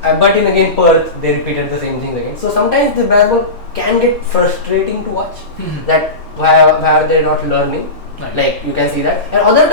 But in again Perth, they repeated the same things again. So sometimes the Bazball can get frustrating to watch. That why are they not learning? Like you can see that, and other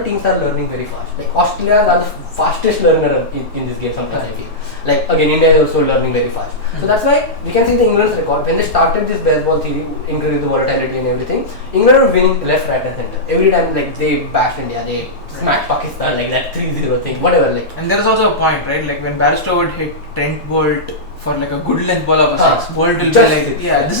teams are learning very fast. Like Australia are the fastest learner in this game. Sometimes I feel like again India is also learning very fast. So that's why we can see the England's record when they started this Bazball theory, increase the volatility and everything. England are winning left, right, and center every time. Like they bashed India, they smacked Pakistan like that 3-0 thing, whatever. Like, and there is also a point, right? Like when Barstow would hit Trent Bolt for like a good length ball of a 6, Bolt will be like, this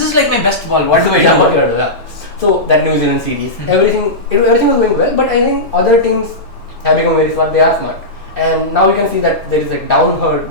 is like my best ball. What do I do? What do I do? So that New Zealand series, everything was going well, but I think other teams have become very smart. They are smart, and now we can see that there is a downward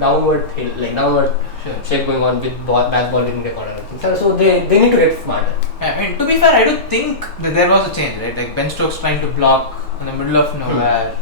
shape going on with Bazball winning record and everything. So they need to get smarter. I mean, to be fair, I do think that there was a change, right? Like Ben Stokes trying to block in the middle of nowhere.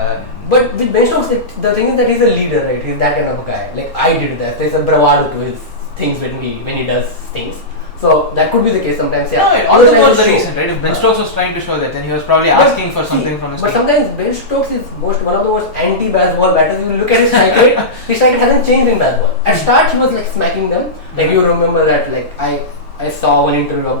But with Ben Stokes, the thing is that he's a leader, right? He's that kind of a guy. Like I did that. There's a bravado to his things when he does things. So that could be the case sometimes. No, it also was the reason, right? If Ben Stokes was trying to show that, then he was probably asking for something from his team. But sometimes Ben Stokes is one of the most anti-Bazball batters. You look at his strike rate, his strike rate hasn't changed in Bazball. At start he was like smacking them. Like you remember that, like I saw one interview of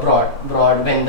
Broad when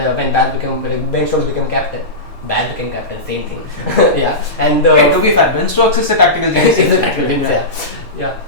Ben Stokes became captain. Baz became captain, same thing. And to be fair, Ben Stokes is a tactical genius. He's a tactical genius.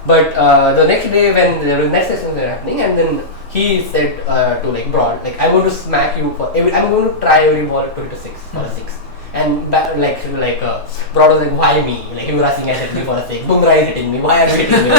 But the next day when the next sessions were happening, and then he said to like Broad, like I'm going to smack you I'm going to try every ball to hit a 6 for a 6. And Broad was like, why me? Like you were rushing at me for a 6. Bumrah is hitting me. Why are you hitting me?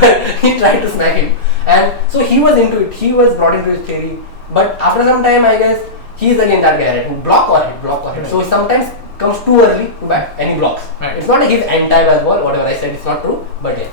But he tried to smack him, and so he was into it. He was brought into his theory. But after some time, I guess he's again that guy, right? Block or hit. Right. So he sometimes comes too early to bat and he blocks. Right. It's not like he's anti-Bazball. Whatever I said, it's not true. But yeah.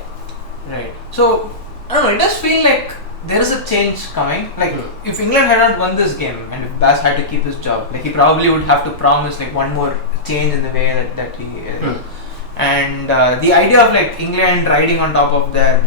Right. So I don't know. It does feel like there is a change coming. Like if England had not won this game and if Baz had to keep his job, like he probably would have to promise like one more change in the way that he and the idea of like England riding on top of their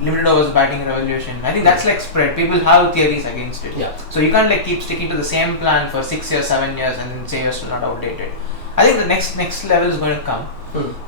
limited overs batting revolution, I think that's like spread. People have theories against it. So you can't like keep sticking to the same plan for 6 years, 7 years and then say you're still not outdated. I think the next level is going to come.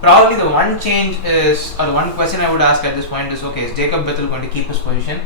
Probably the one change is, or the one question I would ask at this point is, okay, is Jacob Bethel going to keep his position?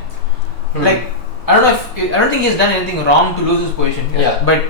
Like I don't think he's done anything wrong to lose his position here. Yeah. But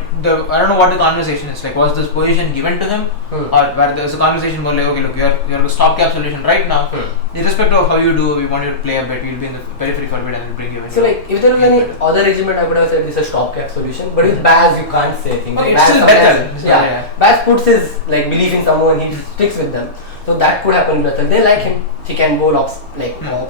I don't know what the conversation is like. Was this position given to him, or where there's a conversation more like, okay, look, you're a stopgap solution right now. Irrespective of how you do, we want you to play a bit. We'll be in the periphery for a bit and we'll bring you in. So like, if there was any other regiment, I would have said this is a stopgap solution. But with Baz, you can't say things. Okay, Baz it's still better. Yeah. Baz puts his like belief in someone. He sticks with them. So that could happen better. They like him. He can bowl off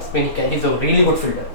spin. He's a really good fielder,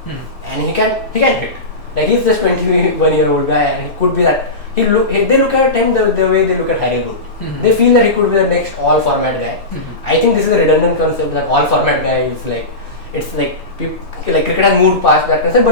and he can hit. Like he's just 21-year-old guy, and he could be that. They look at him the way they look at Harry Brook. They feel that he could be the next all-format guy. I think this is a redundant concept that all-format guy is like. It's like cricket has moved past that concept,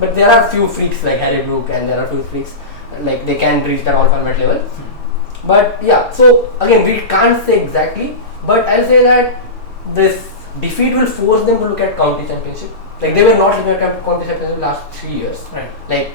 but there are few freaks like Harry Brook, and there are few freaks like they can reach that all-format level. But yeah, so again we can't say exactly, but I'll say that this defeat will force them to look at county championship. Like they were not looking at county championship last 3 years. Right. Like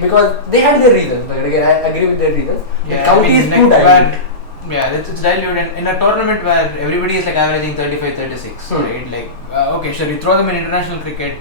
because they had their reasons. But again, I agree with their reasons. Yeah, the county is too diluted. Yeah, it's diluted. In a tournament where everybody is like averaging 35, 36, right? Like okay, sure, you throw them in international cricket,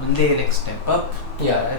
will they like step up? Yeah,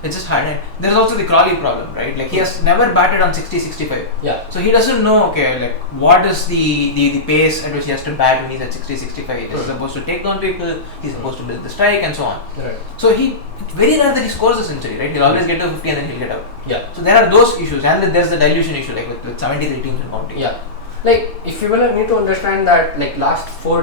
it's just hard. And there's also the Crawley problem, right? Like he has never batted on 60, 65. Yeah. So he doesn't know, okay, like what is the pace at which he has to bat when he's at 60, 65. He's supposed to take down people, he's supposed to build the strike and so on. Right. So it's very rare that he scores a century, right? He'll always get to 50 and then he'll get out. Yeah. So there are those issues, and then there's the dilution issue, like with 73 teams in county. Yeah. Like if you will need to understand that like last 4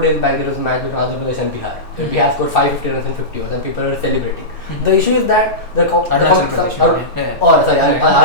days back there was a match between Andhra Pradesh and Bihar. Bihar scored 550 runs in 50 overs and people were celebrating. The issue is that Andhra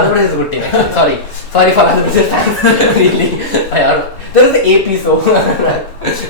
Pradesh is a good team actually. Sorry for Andhra Pradesh fans. Really. There is the AP so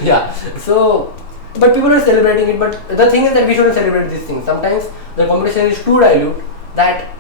yeah. So but people are celebrating it, but the thing is that we shouldn't celebrate these things. Sometimes the competition is too dilute that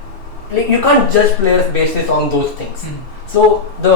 like you can't judge players based on those things. So the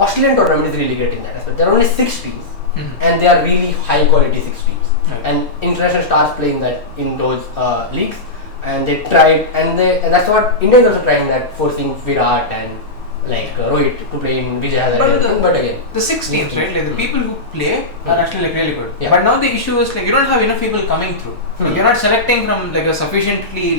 Australian tournament is really great in that aspect. There are only 6 teams, and they are really high quality 6 teams. And international stars play in those leagues, and they tried, and that's what India is also trying, that forcing Virat and like Rohit to play in Vijay Hazare. But again, the 6 teams, right? Like the people who play are actually like really good. Yeah. But now the issue is like you don't have enough people coming through. Like you're not selecting from like a sufficiently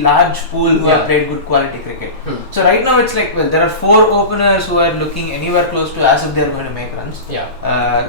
large pool who have played good quality cricket. So right now it's like, well, there are 4 openers who are looking anywhere close to as if they're going to make runs. Yeah.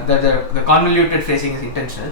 The convoluted phrasing is intentional.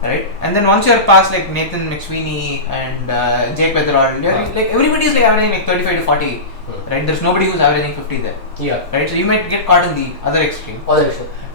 Right, and then once you're past like Nathan McSweeney and Jake Weatherall, like everybody's like averaging like 35 to 40. Right, there's nobody who's averaging 50 there. Yeah. Right, so you might get caught in the other extreme.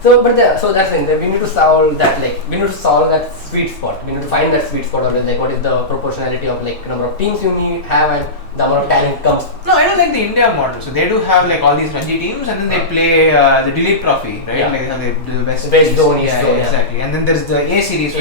So that's the thing. We need to solve that. Like we need to solve that sweet spot. We need to find that sweet spot, or like what is the proportionality of like number of teams you need have and the amount of talent comes. No, I don't like the India model. So they do have like all these Ranji teams, and then they play the Dilip Trophy, right? Yeah. Like how they do the best zone, exactly. And then there's the A series,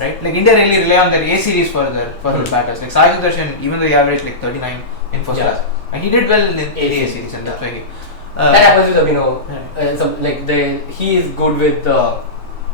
right? Like India really rely on their A series for the batters. Like Sai Sudarshan, even though he averaged like 39 in first class, and he did well in the A series, and that's why that happens with Abhinav. So like he is good with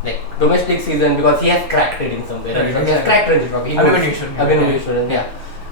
like domestic season because he has cracked it in some way. Right? He has cracked Ranji Trophy. Abhinav yeah.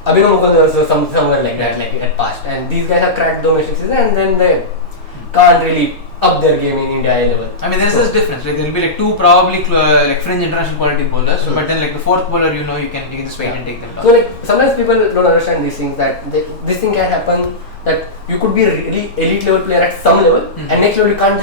Abhinav Mukherjee also somewhere like that, like at past. And these guys have cracked domestic season, and then they can't really up their game in India A level. I mean, there's this difference. Like there'll be like 2 probably like fringe international quality bowlers, but then like the 4th bowler, you can just wait and take them down. So like sometimes people don't understand these things, that this thing can happen, that you could be a really elite level player at some level, and next level you can't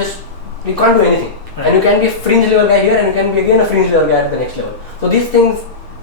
do anything. Right. And you can be a fringe level guy here, and you can be again a fringe level guy at the next level. So these things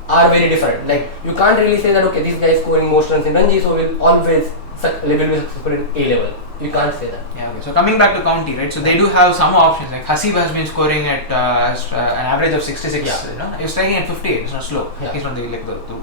are very different. Like you can't really say that okay, this guy is scoring most runs in Ranji, so will always be successful in A level. You can't say that. Yeah. Okay. So coming back to county, right? So they do have some options. Like Hasib has been scoring at an average of 66. Yeah. You know, he's striking at 58. It's not slow. Yeah. He's from the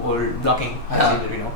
old blocking Hasib that we know.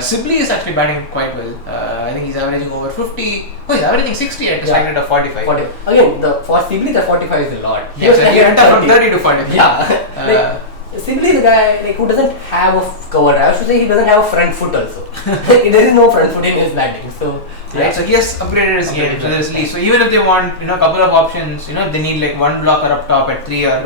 Sibley is actually batting quite well. I think he's averaging over 50. Oh, he's averaging 60 at a strike rate of 45. Again, for Sibley, the 45 is a lot. He went up from 30 to 45. Yeah. Sibley is a guy like who doesn't have a cover. I should say he doesn't have a front foot also. There is no front foot in his batting. So right, so he has upgraded his game. So even if they want a couple of options, if they need like one blocker up top at 3, or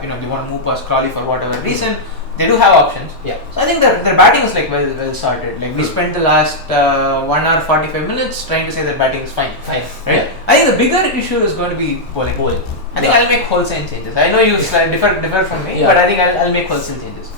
they want to move past Crawley for whatever reason, they do have options. Yeah. So I think their batting is like well sorted. Like we spent the last 1 hour 45 minutes trying to say that batting is fine. Right. Yeah. I think the bigger issue is going to be bowling. I think I'll make wholesale changes. I know you differ from me, but I think I'll make wholesale changes.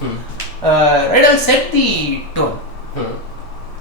Right, I'll set the tone.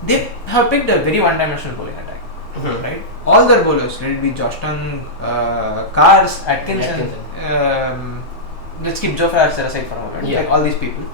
they have picked a very one-dimensional bowling attack, right? All their bowlers, let it be Josh Tongue, Cars, Atkinson. Let's keep Joe Farrar aside for a moment. Like all these people,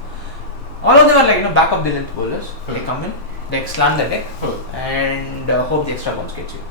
all of them are like back of the length bowlers. They come in, like slant the deck, and hope the extra bounce gets you.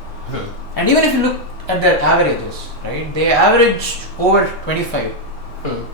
And even if you look at their averages, right? They averaged over 25. Tongue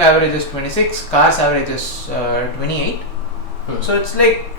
averages 26, Cars averages 28. So it's like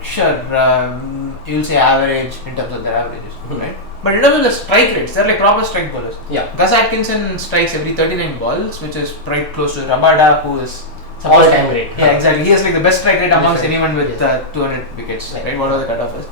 you'll say average in terms of their averages, right? But in terms of the strike rates, they're like proper strike bowlers. Gus Atkinson strikes every 39 balls, which is quite close to Rabada, who is all-time rate. Yeah, exactly. He has like the best strike rate amongst anyone with 200 wickets, right? Whatever the cutoff is.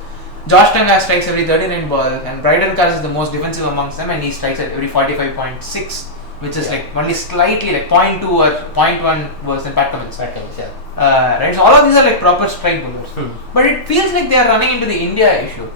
Josh Tongue strikes every 39 balls, and Bryden Cars is the most defensive amongst them, and he strikes at every 45.6, which is like only slightly like 0.2 or 0.1 worse than Pat Cummins. Right, so all of these are like proper strike bowlers, but it feels like they are running into the India issue.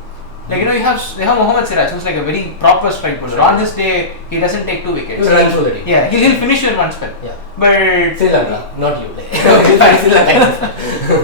Like they have Mohammad Siraj, who's like a very proper strike bowler. On his day, he doesn't take 2 wickets. He'll finish you in one spell. But Sri Lanka, not you.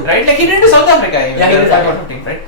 Right, like he did to South Africa. He did 15, right?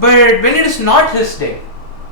But when it is not his day,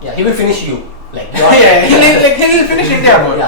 he will finish you. He'll finish India board.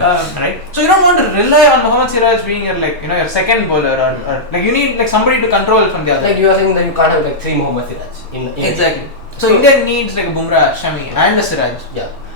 Right. So you don't want to rely on Mohammad Siraj being your second bowler or like you need like somebody to control from the other. Like you are saying that you can't have like 3 Mohammad Siraj in exactly. So India needs like a Bumrah, Shami and a Siraj.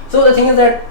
So the thing is that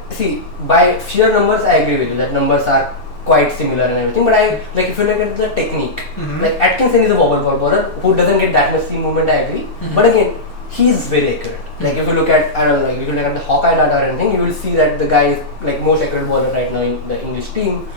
by sheer numbers I agree with you that numbers are quite similar and everything, but if you look at the technique, like Atkinson is a wobble ball bowler who doesn't get that much seam movement, I agree. But again, he's very accurate. Like if you look at if you look at the Hawkeye data or anything, you will see that the guy is like most accurate bowler right now in the English team.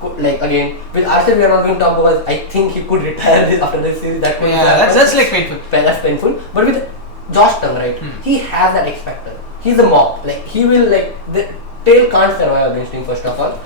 Like again, with Arshad we are not going to talk because I think he could retire after this series. That's like painful. That's painful. But with Josh Tongue, right, he has that X factor. He's a mop. Like he will the tail can't survive against him. First of all,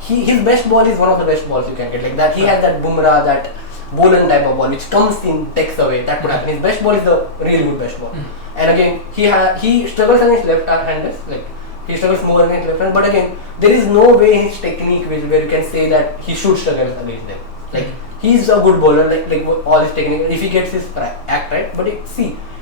his best ball is one of the best balls you can get. Like that, he has that Bumrah, that Bolan type of ball which comes in, takes away. That could happen. His best ball is the really good best ball. And again, he struggles against left-handers. Like he struggles more against left-handers. But again, there is no way in his technique where you can say that he should struggle against them. Like he's a good bowler. Like all his technique, if he gets his act right. But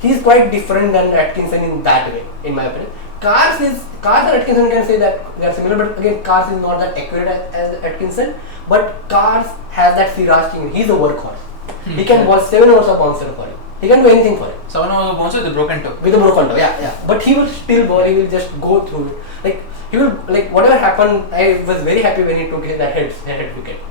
he's quite different than Atkinson in that way, in my opinion. Cars and Atkinson can say that they are similar, but again, Cars is not that accurate as Atkinson. But Cars has that Siraj thing. He's a workhorse. He can bowl 7 overs of bouncer for him. He can do anything for him. 7 overs of bouncer with a broken toe. With a broken toe, yeah. But he will still bowl. He will just go through it. Like he will whatever happened. I was very happy when he took that head wicket.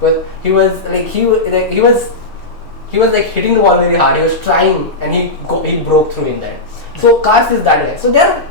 But he was hitting the ball very hard. He was trying and he broke through in that. So Cars is that way. So their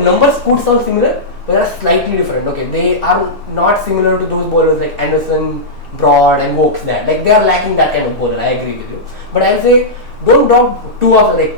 numbers could sound similar, but they are slightly different. Okay, they are not similar to those bowlers like Anderson, Broad, and Wokes. Like they are lacking that kind of bowler. I agree with you. But I'll say don't drop two of them.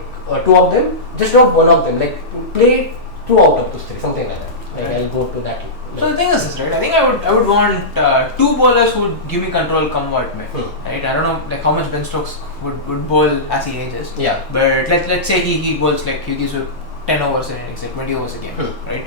Just drop one of them. Like play 2 out of those 3, something like that. Like I'll go to that. So the thing is this, right? I think I would want 2 bowlers who would give me control come what may. Right? I don't know like how much Ben Stokes would bowl as he ages. But let's say he bowls like he gives you 10 overs in innings, like 20 overs a game, right?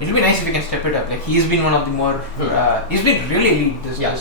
It'll be nice if he can step it up. Like he's been one of the more he's been really elite this year.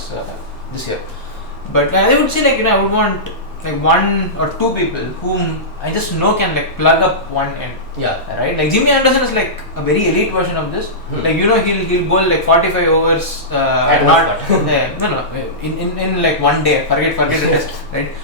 But I would say I would want like 1 or 2 people whom I just know can like plug up one end. Right. Like Jimmy Anderson is like a very elite version of this. Like he'll bowl like 45 overs. In like one day. Forget the test. Right.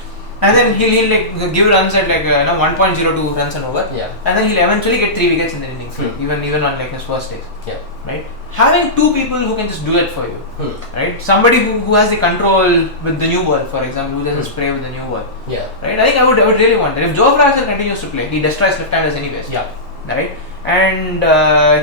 And then he'll like give runs at like 1.02 runs an over. And then he'll eventually get 3 wickets in the innings. Even on like his first days. Right. Having 2 people who can just do it for you, right? Somebody who has the control with the new ball, for example, who doesn't spray with the new ball, right? I think I would really want that. If Joe Fraser continues to play, he destroys left-handers anyways, right? And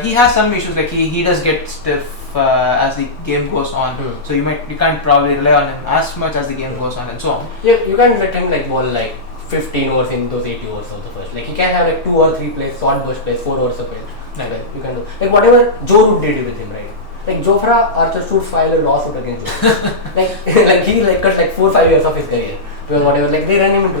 he has some issues, like he does get stiff as the game goes on, so you can't probably rely on him as much as the game goes on and so on. You can't let him like bowl like 15 overs in those 80 overs of the first. Like he can have like 2 or 3 plays, short burst plays, 4 overs of it. You can do like whatever Joe Root did with him, right? Like Jofra Archer should file a lawsuit against him. like he cut like 4 or 5 years of his career because whatever they ran him into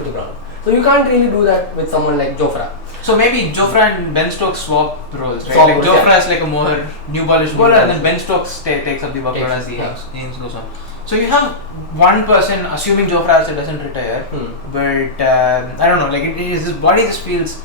the ground. So you can't really do that with someone like Jofra. So maybe Jofra and Ben Stokes swap roles, right? Jofra is like a more new ballish bowler, and then Ben Stokes takes up the workload as the innings goes on. So you have one person, assuming Joe Fraser doesn't retire, but I don't know, like his body just feels,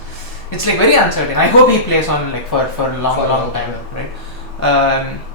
it's like very uncertain. I hope he plays on like for a long time, right?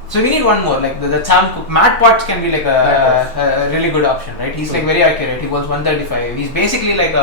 So we need one more, like the Sam Cook. Matt Potts can be like a really good option, right? He's like very accurate. He was 135. He's basically like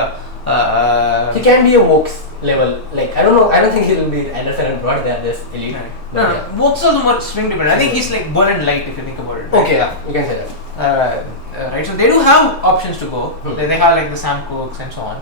he can be a Vokes level. Like I don't think he'll be Anderson and Broad. They are just elite. Right. No, Vokes also more swing dependent. I think he's like ball and light if you think about it. Right? Okay, yeah, you can say that. Right. So they do have options to go. They have like the Sam Cooks and so on.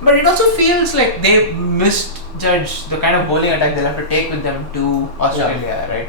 But it also feels like they misjudge the kind of bowling attack they'll have to take with them to Australia, right?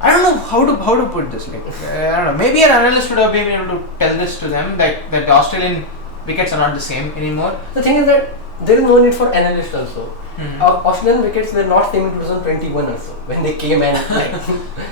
I don't know how to put this. Like I don't know. Maybe an analyst would have been able to tell this to them, that the Australian wickets are not the same anymore. The thing is that there is no need for analysts also. Australian wickets were not same in 2021 also when they came and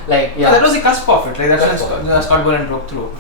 That was the cusp of it. Like that's when Scott Boland broke through.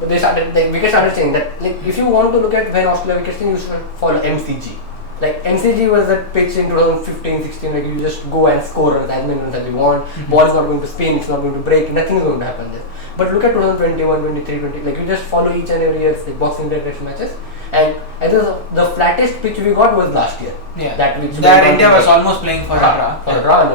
But they started, like wickets started saying that, like if you want to look at when Australia wickets came, you should follow MCG. Like MCG was that pitch in 2015-16, like you just go and score runs as many runs as you want. Ball is not going to spin, it's not going to break, nothing is going to happen there. But look at 2021, 23, 20, like you just follow each and every year's like Boxing Day test matches. And I think the flattest pitch we got was last year. Yeah. That India was almost playing for a draw. For a draw, and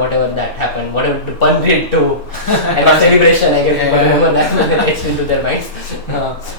whatever that happened, whatever the pun did to a celebration, I guess people etched into their minds.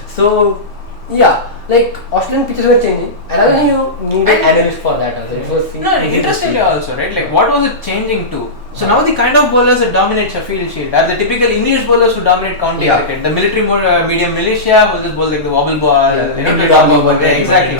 So yeah, like Australian pitches were changing, and I think you needed analyst for that also. It was interestingly also, right? Like what was it changing to? So now the kind of bowlers that dominate Sheffield Shield are the typical English bowlers who dominate county cricket. The military medium militia will just bowl like the wobble ball, exactly.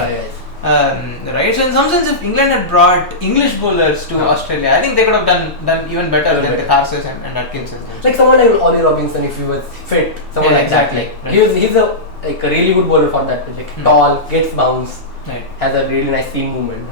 Right. So in some sense, if England had brought English bowlers to Australia, I think they could have done even better than the Tharses and Atkinson. Like someone like Ollie Robinson, if he was fit, someone like that. Like he's a really good bowler for that. Like tall, gets bounce. Right. Has a really nice seam movement,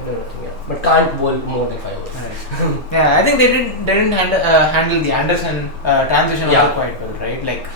but can't bowl more than 5 overs. Right. I think they didn't handle the Anderson transition also quite well, right? Like,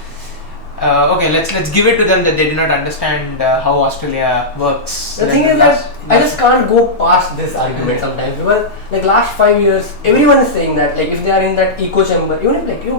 okay, let's give it to them that they did not understand how Australia works. The thing is that I just can't go past this argument sometimes, because like last 5 years, everyone is saying that like if they are in that echo chamber, even if like you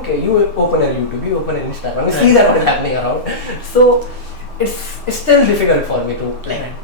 open a YouTube, you open an Instagram, you see that what is happening around. So it's still difficult for me to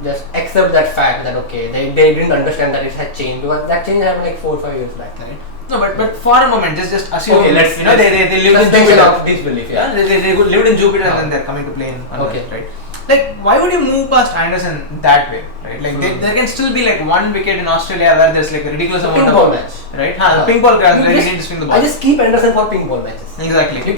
just accept that fact that okay, they didn't understand that it had changed, because that change happened like 4 or 5 years back. Right. No, but for a moment, just assume. Okay, let's they lived in Jupiter. Disbelief, they lived in Jupiter and then they're coming to play in Earth, right? Like, why would you move past Anderson that way, right? Like, there can still be like one wicket in Australia where there's like a ridiculous amount of ball match, right? The ping ball grass, where you need to swing the ball. I just keep Anderson for ping ball matches. Exactly. We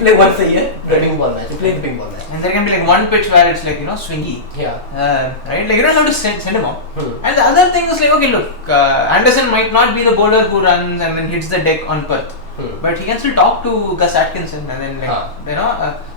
play once a year, the ping ball match. We play the ping ball match. And there can be like one pitch where it's like swingy. Right? Like you don't have to send him out. And the other thing is like, okay, look, Anderson might not be the bowler who runs and then hits the deck on Perth. But he can still talk to Gus Atkinson, and then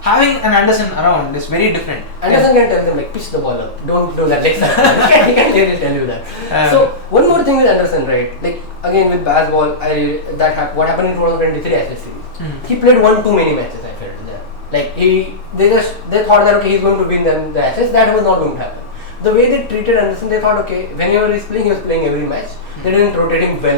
having an Anderson around is very different. Anderson can tell them like pitch the ball up, don't do that. He can clearly tell you that. So one more thing with Anderson, right? Like again with Bazball, what happened in 2023 Ashes series. He played one too many matches. I felt there. Like they thought that okay, he's going to win them the Ashes. That was not going to happen. The way they treated Anderson, they thought okay, whenever he was playing every match. They didn't rotate him well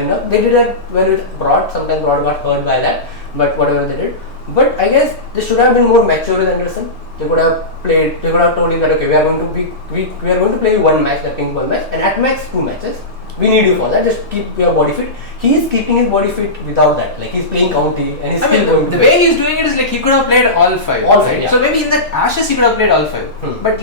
enough. They did that well with Broad. Sometimes Broad got hurt by that, but whatever they did. But I guess they should have been more mature with Anderson. They could have played. They could have told him that okay, we are going to play one match, the ping ball match, and at max 2 matches. We need you for that. Just keep your body fit. He is keeping his body fit without that. Like he's playing county and he's still going. The way he's doing it is like he could have played all 5. All 5. Yeah. So maybe in that Ashes he could have played all 5. But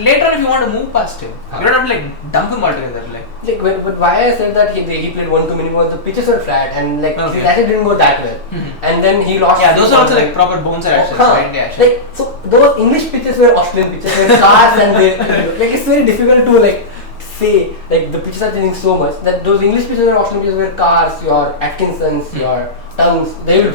later on, if you want to move past him, you don't have to like dump him altogether. But why I said that he played one too many because the pitches were flat and like his Ashes didn't go that well. And then he lost. Yeah, those are also like proper bones Ashes, right? Like so, those English pitches were Australian pitches, were cars and they like it's very difficult to like. Say like the pitches are changing so much that those English pitches and Australian pitches were cars, your Atkinsons, your tongues, they will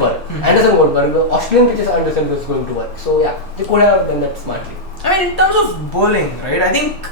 work. Anderson won't work. The Australian pitches Anderson was going to work. So yeah, they could have done that smartly. I mean, in terms of bowling, right? I think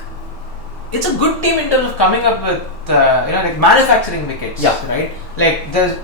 it's a good team in terms of coming up with like manufacturing wickets. Yeah. Right. Like there's.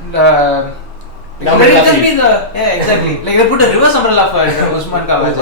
Let it just be exactly. Like they put a reverse umbrella for Usman Kawaz,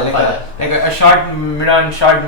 like a short mid on, short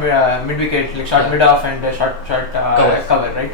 mid wicket, like short mid off and short cover, right?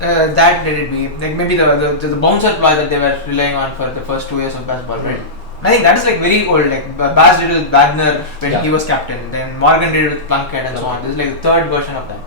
That let it be. Like maybe the bouncer ploy that they were relying on for the first 2 years of Bazball, right? I think that is like very old. Like Baz did it with Wagner when he was captain. Then Morgan did it with Plunkett and so on. This is like the third version of that,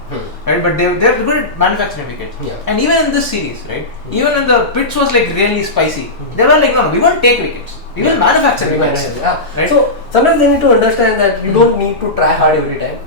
right? But they're good at manufacturing wickets. And even in this series, right? Even when the pitch was like really spicy, they were like, no, we won't take wickets. We will manufacture wickets. Right? So sometimes they need to understand that you don't need to try hard every time.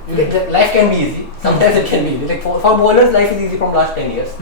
Life can be easy. Sometimes it can be easy. Like for bowlers, life is easy from last 10 years,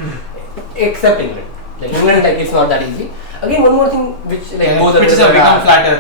except England. Like England, like it's not that easy. Again, one more thing which like goes under the radar, flatter.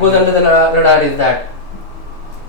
Goes under the radar is that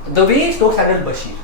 the way Stokes handled Bashir.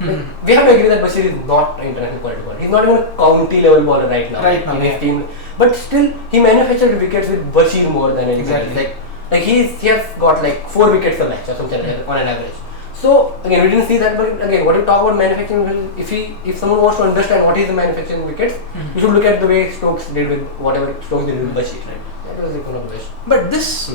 Like, we have to agree that Bashir is not an international quality bowler. He's not even a county level bowler right now in his team. But still, he manufactured wickets with Bashir more than anything else. Like he has got like 4 wickets a match or something like that on an average. So again, we didn't see that, but again, what you talk about manufacturing, if someone wants to understand what is the manufacturing wickets, you should look at the way Stokes did with whatever Stokes did with Bashir, right? That was like one of the best. But this,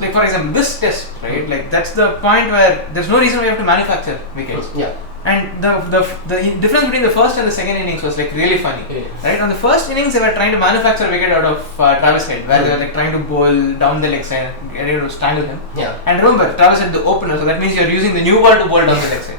like for example, this test, right? Like that's the point where there's no reason we have to manufacture wickets. And the difference between the first and the second innings was like really funny, right? On the first innings, they were trying to manufacture a wicket out of Travis Head, where they were like trying to bowl down the leg side, ready to strangle him. And remember, Travis had the opener, so that means you're using the new ball to bowl down the leg side.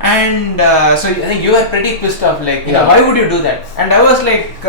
And so I think you were pretty pissed off, like, why would you do that? And I was like,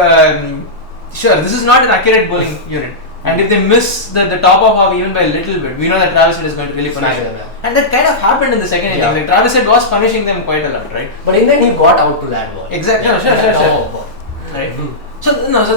sure, this is not an accurate bowling unit. And if they miss the top off even by a little bit, we know that Travis Head is going to really punish them. And that kind of happened in the second innings. Like Travis Head was punishing them quite a lot, right? But in the end, he got out to that ball. Exactly. Sure. Right. So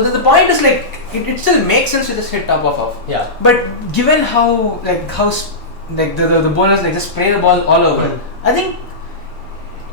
the point is like it still makes sense to just hit top off. But given how the bowlers like just spray the ball all over, I think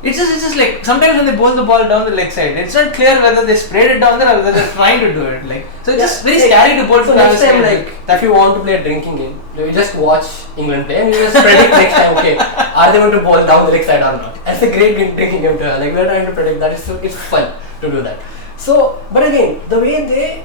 it's just like sometimes when they bowl the ball down the leg side, it's not clear whether they sprayed it down there or whether they're trying to do it. Like so, it's just very scary to bowl. So next time, like if you want to play a drinking game, you just watch England play and you just predict next time. Okay, are they going to bowl down the leg side or not? That's a great drinking game to have. Like we're trying to predict that. It's fun to do that. So, but again, the way they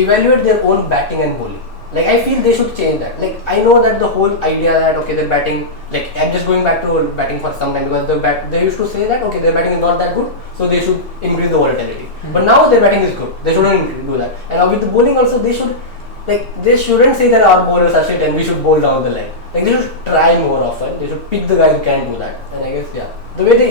evaluate their own batting and bowling. Like I feel they should change that. Like I know that the whole idea that okay they're batting, like I'm just going back to batting for some time because they used to say that okay their batting is not that good, so they should increase the volatility. But now their batting is good, they shouldn't do that. And with the bowling also they shouldn't say that our bowlers are shit and we should bowl down the line. Like they should try more often. They should pick the guys who can do that. And I guess the way they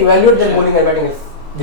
evaluate their bowling and batting is. I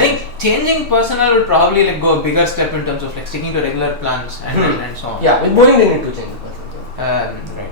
think changing personnel would probably like go a bigger step in terms of like sticking to regular plans and so on. With bowling they need to change the personnel. Right.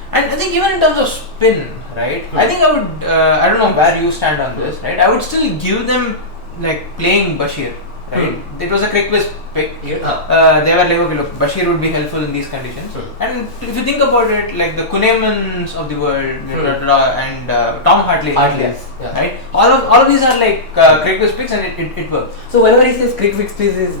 And I think even in terms of spin, right? I think I would. I don't know where you stand on this, right? I would still give them like playing Bashir, right? It was a quick quiz pick. They were like, okay, look, Bashir would be helpful in these conditions. And if you think about it, like the Kunemans of the world and Tom Hartley, right? All of these are like quick quiz picks, and it works. So whenever he says quick quiz picks, is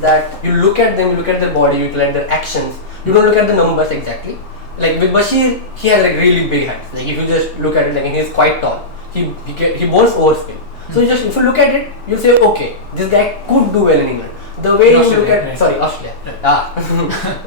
that you look at them, you look at their body, you look at their actions. You don't look at the numbers exactly. Like with Bashir, he has like really big hands. Like if you just look at it, like he is quite tall. He bowls overspin. So if you look at it, you'll say, okay, this guy could do well in England. The way you look at Australia.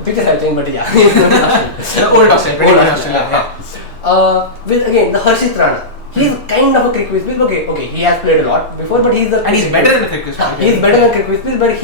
Pictures have changed, but old Australia. With again the Harshit Rana. He's kind of a cricket whiz piece. Okay, he has played a lot before, but he's better than a cricket whiz piece. He's better than a cricket whiz piece, but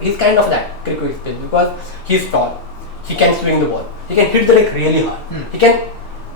he's kind of that cricket whiz piece because he's tall. He can swing the ball. He can hit the leg really hard. He can.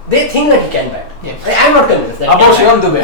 They think that he can bat. I'm not convinced. Above Shivam Dubey,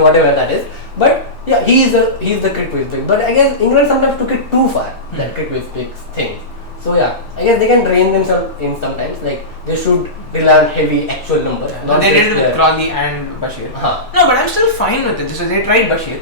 whatever that is. But he's the cricket whiz piece. But I guess England sometimes took it too far. That cricket whiz piece thing. So I guess they can drain themselves in sometimes. Like they should rely on heavy actual numbers. They did it with Crawley and Bashir. No, but I'm still fine with it. So they tried Bashir.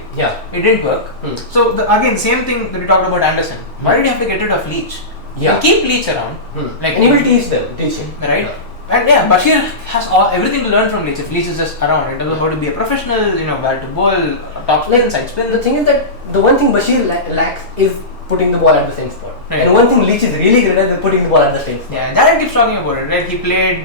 It didn't work. So again, same thing that we talked about Anderson. Why did you have to get rid of Leach? Keep Leach around. Like, and he will teach him. Right? And Bashir has everything to learn from Leach. If Leach is just around, it doesn't know how to be a professional, where to bowl, top spin, side spin. The thing is that the one thing Bashir lacks is putting the ball at the same spot. Right. And one thing Leach is really great at is putting the ball at the same spot. Jared keeps talking about it, right? He played,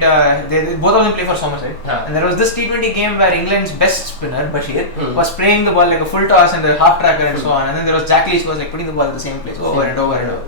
both of them play for Somerset. And there was this T20 game where England's best spinner, Bashir, was spraying the ball like a full toss and the half tracker and so on. And then there was Jack Leach who was like putting the ball at the same place over and over.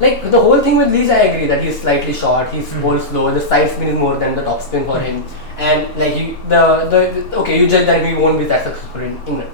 Like the whole thing with Leach, I agree that he's slightly short, he's bowls slow, the side spin is more than the top spin for him, and like you judge that he won't be that successful in England,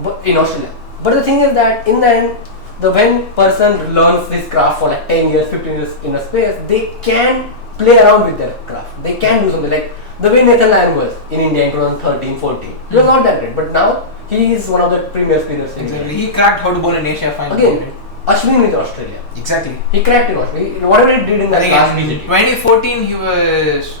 but in Australia. But the thing is that in the end, when person learns this craft for like 10 years, 15 years in a space, they can play around with their craft. They can do something. Like the way Nathan Lyon was in India in 2013-14. He was not that great, but now he is one of the premier spinners in India. He cracked how to bowl in Asia finally. Again, Ashwin with Australia. Exactly. He cracked in Australia. Whatever he did in that last in 2014 he was,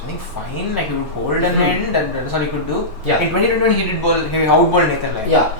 I think, fine. Like he would hold an end. That's all he could do. Yeah. In 2021 he did bowl. He outbowled Nathan Lyon. Yeah.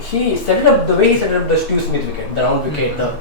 He set it up the way he set it up the Stu Smith wicket, the round wicket, the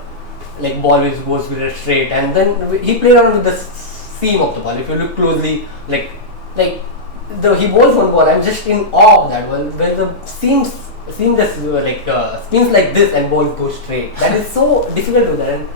like ball which goes with straight, and then he played around with the seam of the ball. If you look closely, he bowls one ball. I'm just in awe of that one where the seams just spins like this and ball goes straight. That is so difficult to do that.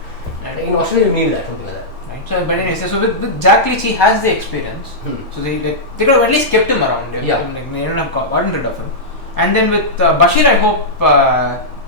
And in Australia you need that, something like that. Right. So, but anyway, so with Jack Leach, he has the experience. So they could have at least kept him around. Yeah. Like, they don't have gotten rid of him. And then with Bashir, I hope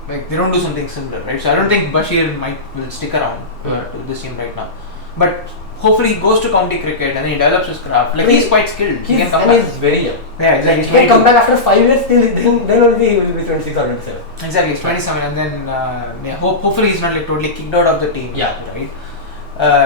they don't do something similar, right? So I don't think Bashir will stick around to this team right now. But hopefully he goes to county cricket and then he develops his craft. Like he's quite skilled. He can come back. He's very young. Yeah, exactly. He can come back after 5 years. Then only he will be 26 or 27. Exactly, he's 27, and then hopefully he's not like totally kicked out of the team. Yeah, right.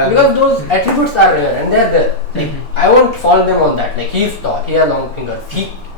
Because those attributes are there and they're there. Like I won't follow them on that. Like he's tall, he has long fingers.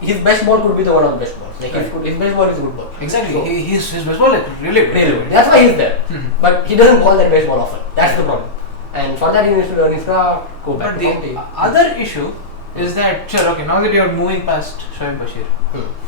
His best ball could be the one of the best balls. Like his best ball is a good ball. Exactly. So, his best ball is really good. Really good. That's why he's there. But he doesn't ball that best ball often. That's the problem. And for that he needs to learn his craft, go back but to county. The other issue is that now that you're moving past Shoaib Bashir,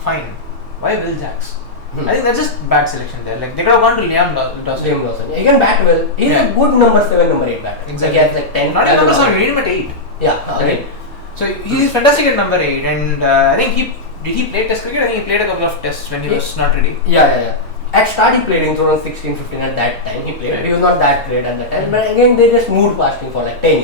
fine. Why Will Jacks? I think that's just bad selection there. Like they could have gone to Liam Dawson. Liam Dawson. He can bat well. He's a good number 7, number 8 batter. Exactly. Like he has like 10. Not even number 7, you need him at 8. Yeah, right. So he's fantastic at number 8, and I think did he play Test cricket? I think he played a couple of tests when he was not ready. Yeah. At start he played in 2016-15 at that time he played. Right. He was not that great at that time. But again they just moved past him for like 10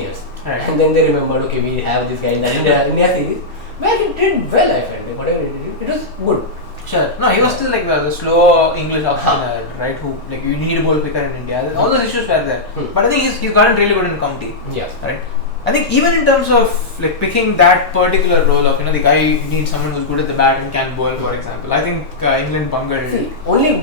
years. Right. And then they remembered, okay, we have this guy in the India series. Where he did well, I felt. Like, whatever he did, it was good. Sure. No, he was still like the slow English off-spinner, right? Who like you need a ball picker in India. All those issues were there. But I think he's gotten really good in county. Yeah. Right. I think even in terms of like picking that particular role of the guy needs someone who's good at the bat and can bowl, for example. I think England bungled. See, only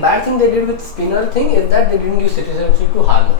bad thing they did with spinner thing is that they didn't give citizenship to Harmer.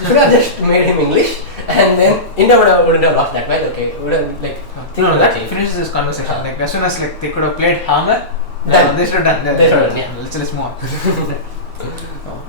You should have just made him English, and then India wouldn't have lost that match. Okay, would have that finishes this conversation. Like as soon as they could have played Harmer, they should have done. Yeah. Let's move on.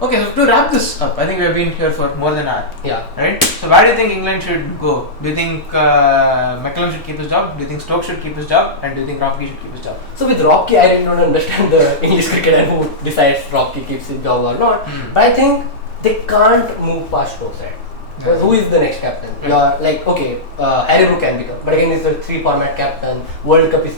Okay, so to wrap this up, I think we have been here for more than an hour. Yeah. Right? So where do you think England should go? Do you think McCullum should keep his job? Do you think Stokes should keep his job? And do you think Rocky should keep his job? So with Rocky, I really don't understand the English cricket and who decides Rocky keeps his job or not. But I think they can't move past Stokes, right? Because who is the next captain? You're like, okay, Harry Brook can become, but again, he's a 3-format captain. World Cup is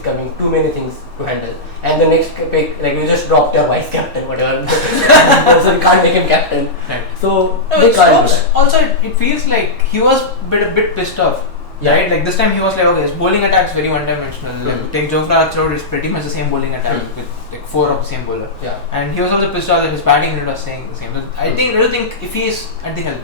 coming, too many things to handle. And the next pick, like you just dropped your vice captain, whatever. So you can't make him captain. Right. So they can't do that. Also, it feels like he was a bit pissed off. Yeah. Right? Like this time he was like, okay, his bowling attack is very one-dimensional. Like, take Jofra Archer, it's pretty much the same bowling attack with like 4 of the same bowler. Yeah. And he was also pissed off that his batting unit was saying the same. So I don't think if he is at the helm,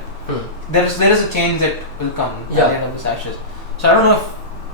there is a change that will come at the end of this Ashes. So I don't know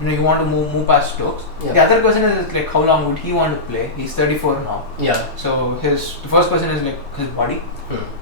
if you want to move past Stokes. Yeah. The other question is like how long would he want to play? He's 34 now. Yeah. So the first question is like his body.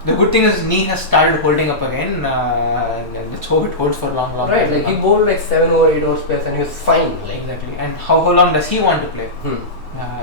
The good thing is his knee has started holding up again. And let's hope it holds for long. Right, like he bowled like 7 or 8 overs space and he was fine. Like. Exactly. And how long does he want to play?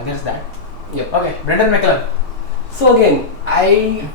There's that. Yep. Okay, Brendan McCullum. So again, I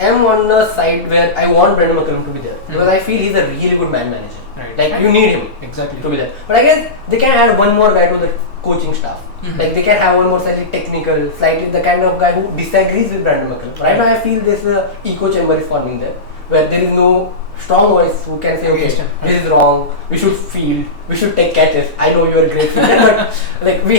am on the side where I want Brendan McCullum to be there because I feel he's a really good man manager. Right. Like you need him to be there. But I guess they can add one more guy to the coaching staff. Like they can have one more slightly technical, slightly the kind of guy who disagrees with Brendan McCullum. Right now I feel there's a echo chamber is forming there where there is no strong voice who can say, okay, this is wrong, we should field, we should take catches. I know you are a great fielder, but like we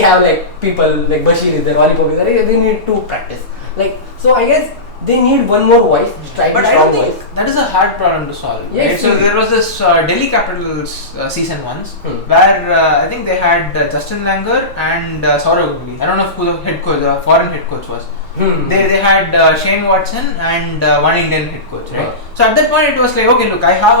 have like people like Bashir is there, Wali Pop is there, they need to practice. Like so I guess they need one more voice, strong voice. That is a hard problem to solve. Yes, right? So there was this Delhi Capitals season once where I think they had Justin Langer and Saurav Ganguly. I don't know who the head coach, the foreign head coach was. They had Shane Watson and one Indian head coach, right? So at that point it was like, okay, look, I have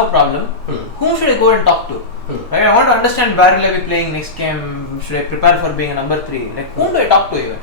a problem. Whom should I go and talk to? Right? I want to understand where will I be playing next game. Should I prepare for being a number 3? Like whom do I talk to even?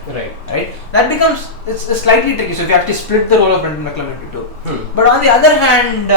Right? That becomes it's slightly tricky. So if you actually split the role of Brendan McCullum into 2. But on the other hand,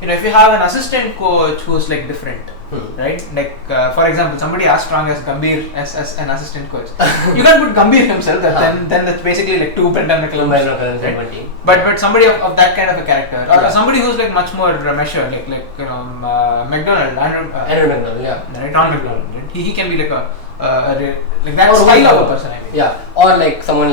if you have an assistant coach who's like different, right? Like for example, somebody as strong as Gambhir as an assistant coach, you can't put Gambhir himself. Then that's basically like two Brendan McCullum, right? But somebody of that kind of a character, or somebody who's like much more measured, like McDonald, Andrew McDonald, right? Ron McDonald, right? He can be like like that style of a person, I mean. Yeah, or like someone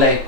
like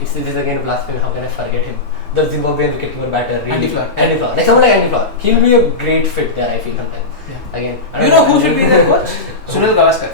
if this is again blasphemy, how can I forget him? The Zimbabwean wicketkeeper batter, Andy Flower. Like someone like Andy Flower. He'll be a great fit there, I feel sometimes. Yeah. Again, you know who should be their coach? Sunil Gavaskar.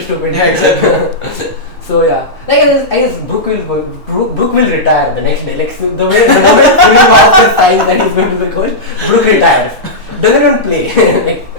Stupid. Yeah, exactly. So yeah, like I guess Brook will retire the next day. Like so the moment Sunil Gavaskar signs that he's going to be the coach, Brook retires. Doesn't even play.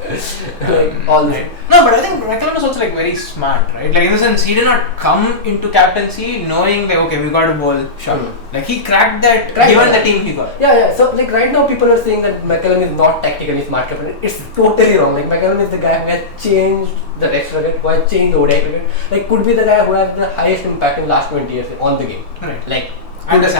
like all right. No, but I think McCullum is also like very smart, right? Like in the sense, he did not come into captaincy knowing like, okay, we got a ball shot. Like he cracked that given the team he got. Yeah. So like right now people are saying that McCullum is not tactically smart captain. It's totally wrong. Like McCullum is the guy who has changed the Test cricket, who has changed the ODI cricket. Like could be the guy who has the highest impact in the last 20 years on the game. Right. Like Anderson.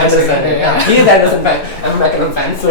Yeah. He is Anderson fan. I'm a McCullum fan. So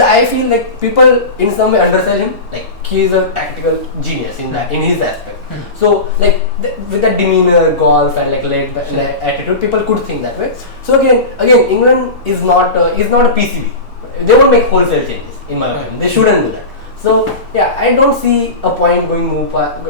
I feel like people in some way undersell him. Like he is a tactical genius in his aspect. So like with that demeanor, golf and like laid attitude, people could think that way. So again, England is not a PCB. They won't make wholesale changes in my opinion. They shouldn't do that. So yeah, I don't see a point going move past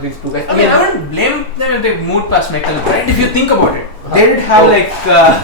these two guys. I mean, I wouldn't blame them if they moved past McCullum, right? If you think about it, they did have like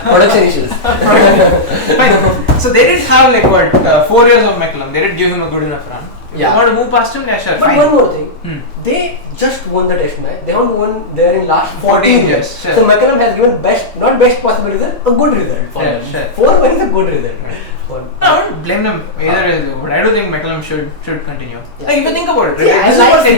production issues. Fine. So they did have like 4 years of McCullum. They did give him a good enough run. Yeah. You want to move past him? Yeah, sure. But fine. one more thing, they just won the Test match. They haven't won there in last 14 years. Sure. So McCullum has given not best possible result, a good result for them. Sure. 4 wins is a good result. Right. No, I wouldn't blame them either. But I do think McCullum should continue. Yeah. Like if you think about it, right? This is what they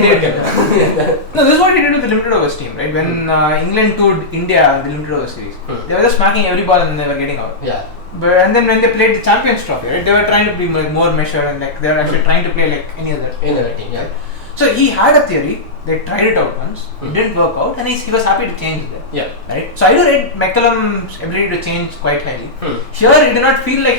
did. No, this is what he did with the limited overs team, right? When England toured India in the limited overs series, they were just smacking every ball and they were getting out. Yeah. And then when they played the Champions Trophy, right, they were trying to be like more measured and like they were actually trying to play like any other team. Yeah. So he had a theory. They tried it out once. It didn't work out, and he was happy to change it. Yeah. Right. So I do rate McCullum's ability to change quite highly. Here, he did not feel like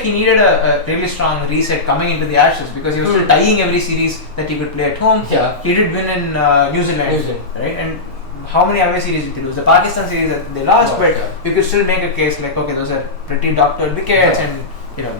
he needed a really strong reset coming into the Ashes because he was still tying every series that he could play at home. Yeah. He did win in New Zealand, right? And how many away series did they lose? The Pakistan series that they lost, but you could still make a case like, okay, those are pretty doctored wickets, and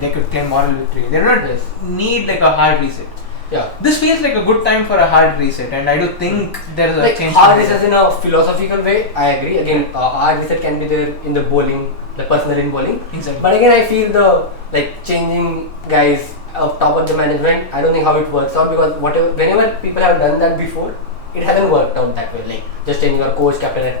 they could claim moral victory. They do not need like a hard reset. Yeah. This feels like a good time for a hard reset, and I do think there is a like change. Hard reset in a philosophical way, I agree. Again, hard reset can be there in the bowling, the personnel in bowling. Exactly. But again, I feel the changing guys up top of the management, I don't think how it works out because whenever people have done that before, it hasn't worked out that way. Like just changing your coach, captain at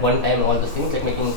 one time, all those things, like making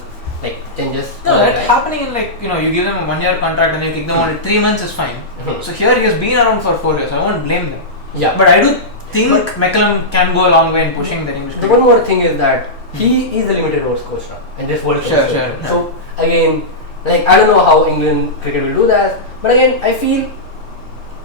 changes. No, that's happening in you give them a 1 year contract and you kick them out in 3 months is fine. So here he has been around for 4 years, so I won't blame them. Yeah. But I do think McCullum can go a long way in pushing the English. The one more thing is that he is the limited overs coach now, and this World Cup. Sure. So again, I don't know how England cricket will do that, but again, I feel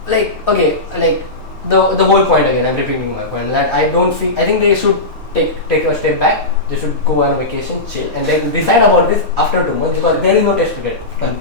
the whole point again. I'm repeating my point that I think they should take a step back. They should go on vacation, chill, and then decide about this after 2 months because there is no Test cricket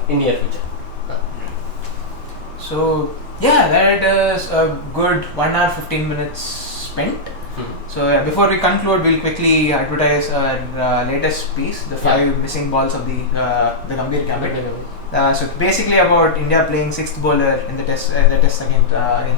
in near future. So. Yeah, that is a good 1 hour 15 minutes spent. So before we conclude, we'll quickly advertise our latest piece, the 5 missing balls of the Gambhir gambit. So it's basically about India playing 6th bowler in the test against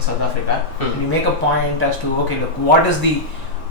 South Africa. And you make a point as to look, what is the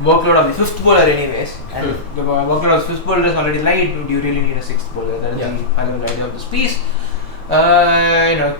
workload of the 5th bowler anyways? And the workload of the 5th bowler is already light. Do you really need a 6th bowler? That is the high-level idea of this piece.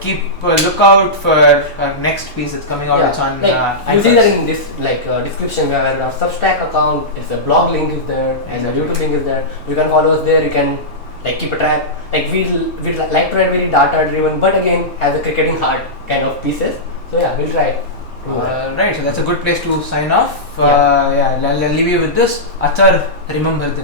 Keep lookout for next piece that's coming out. It's on. You see that in this description where our Substack account, it's a blog link is there, and the YouTube link is there. You can follow us there. You can keep a track. We'd like to write very data driven, but again has a cricketing heart kind of pieces. So we'll try. Right, so that's a good place to sign off. I'll leave you with this. Achar, remember the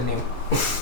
name.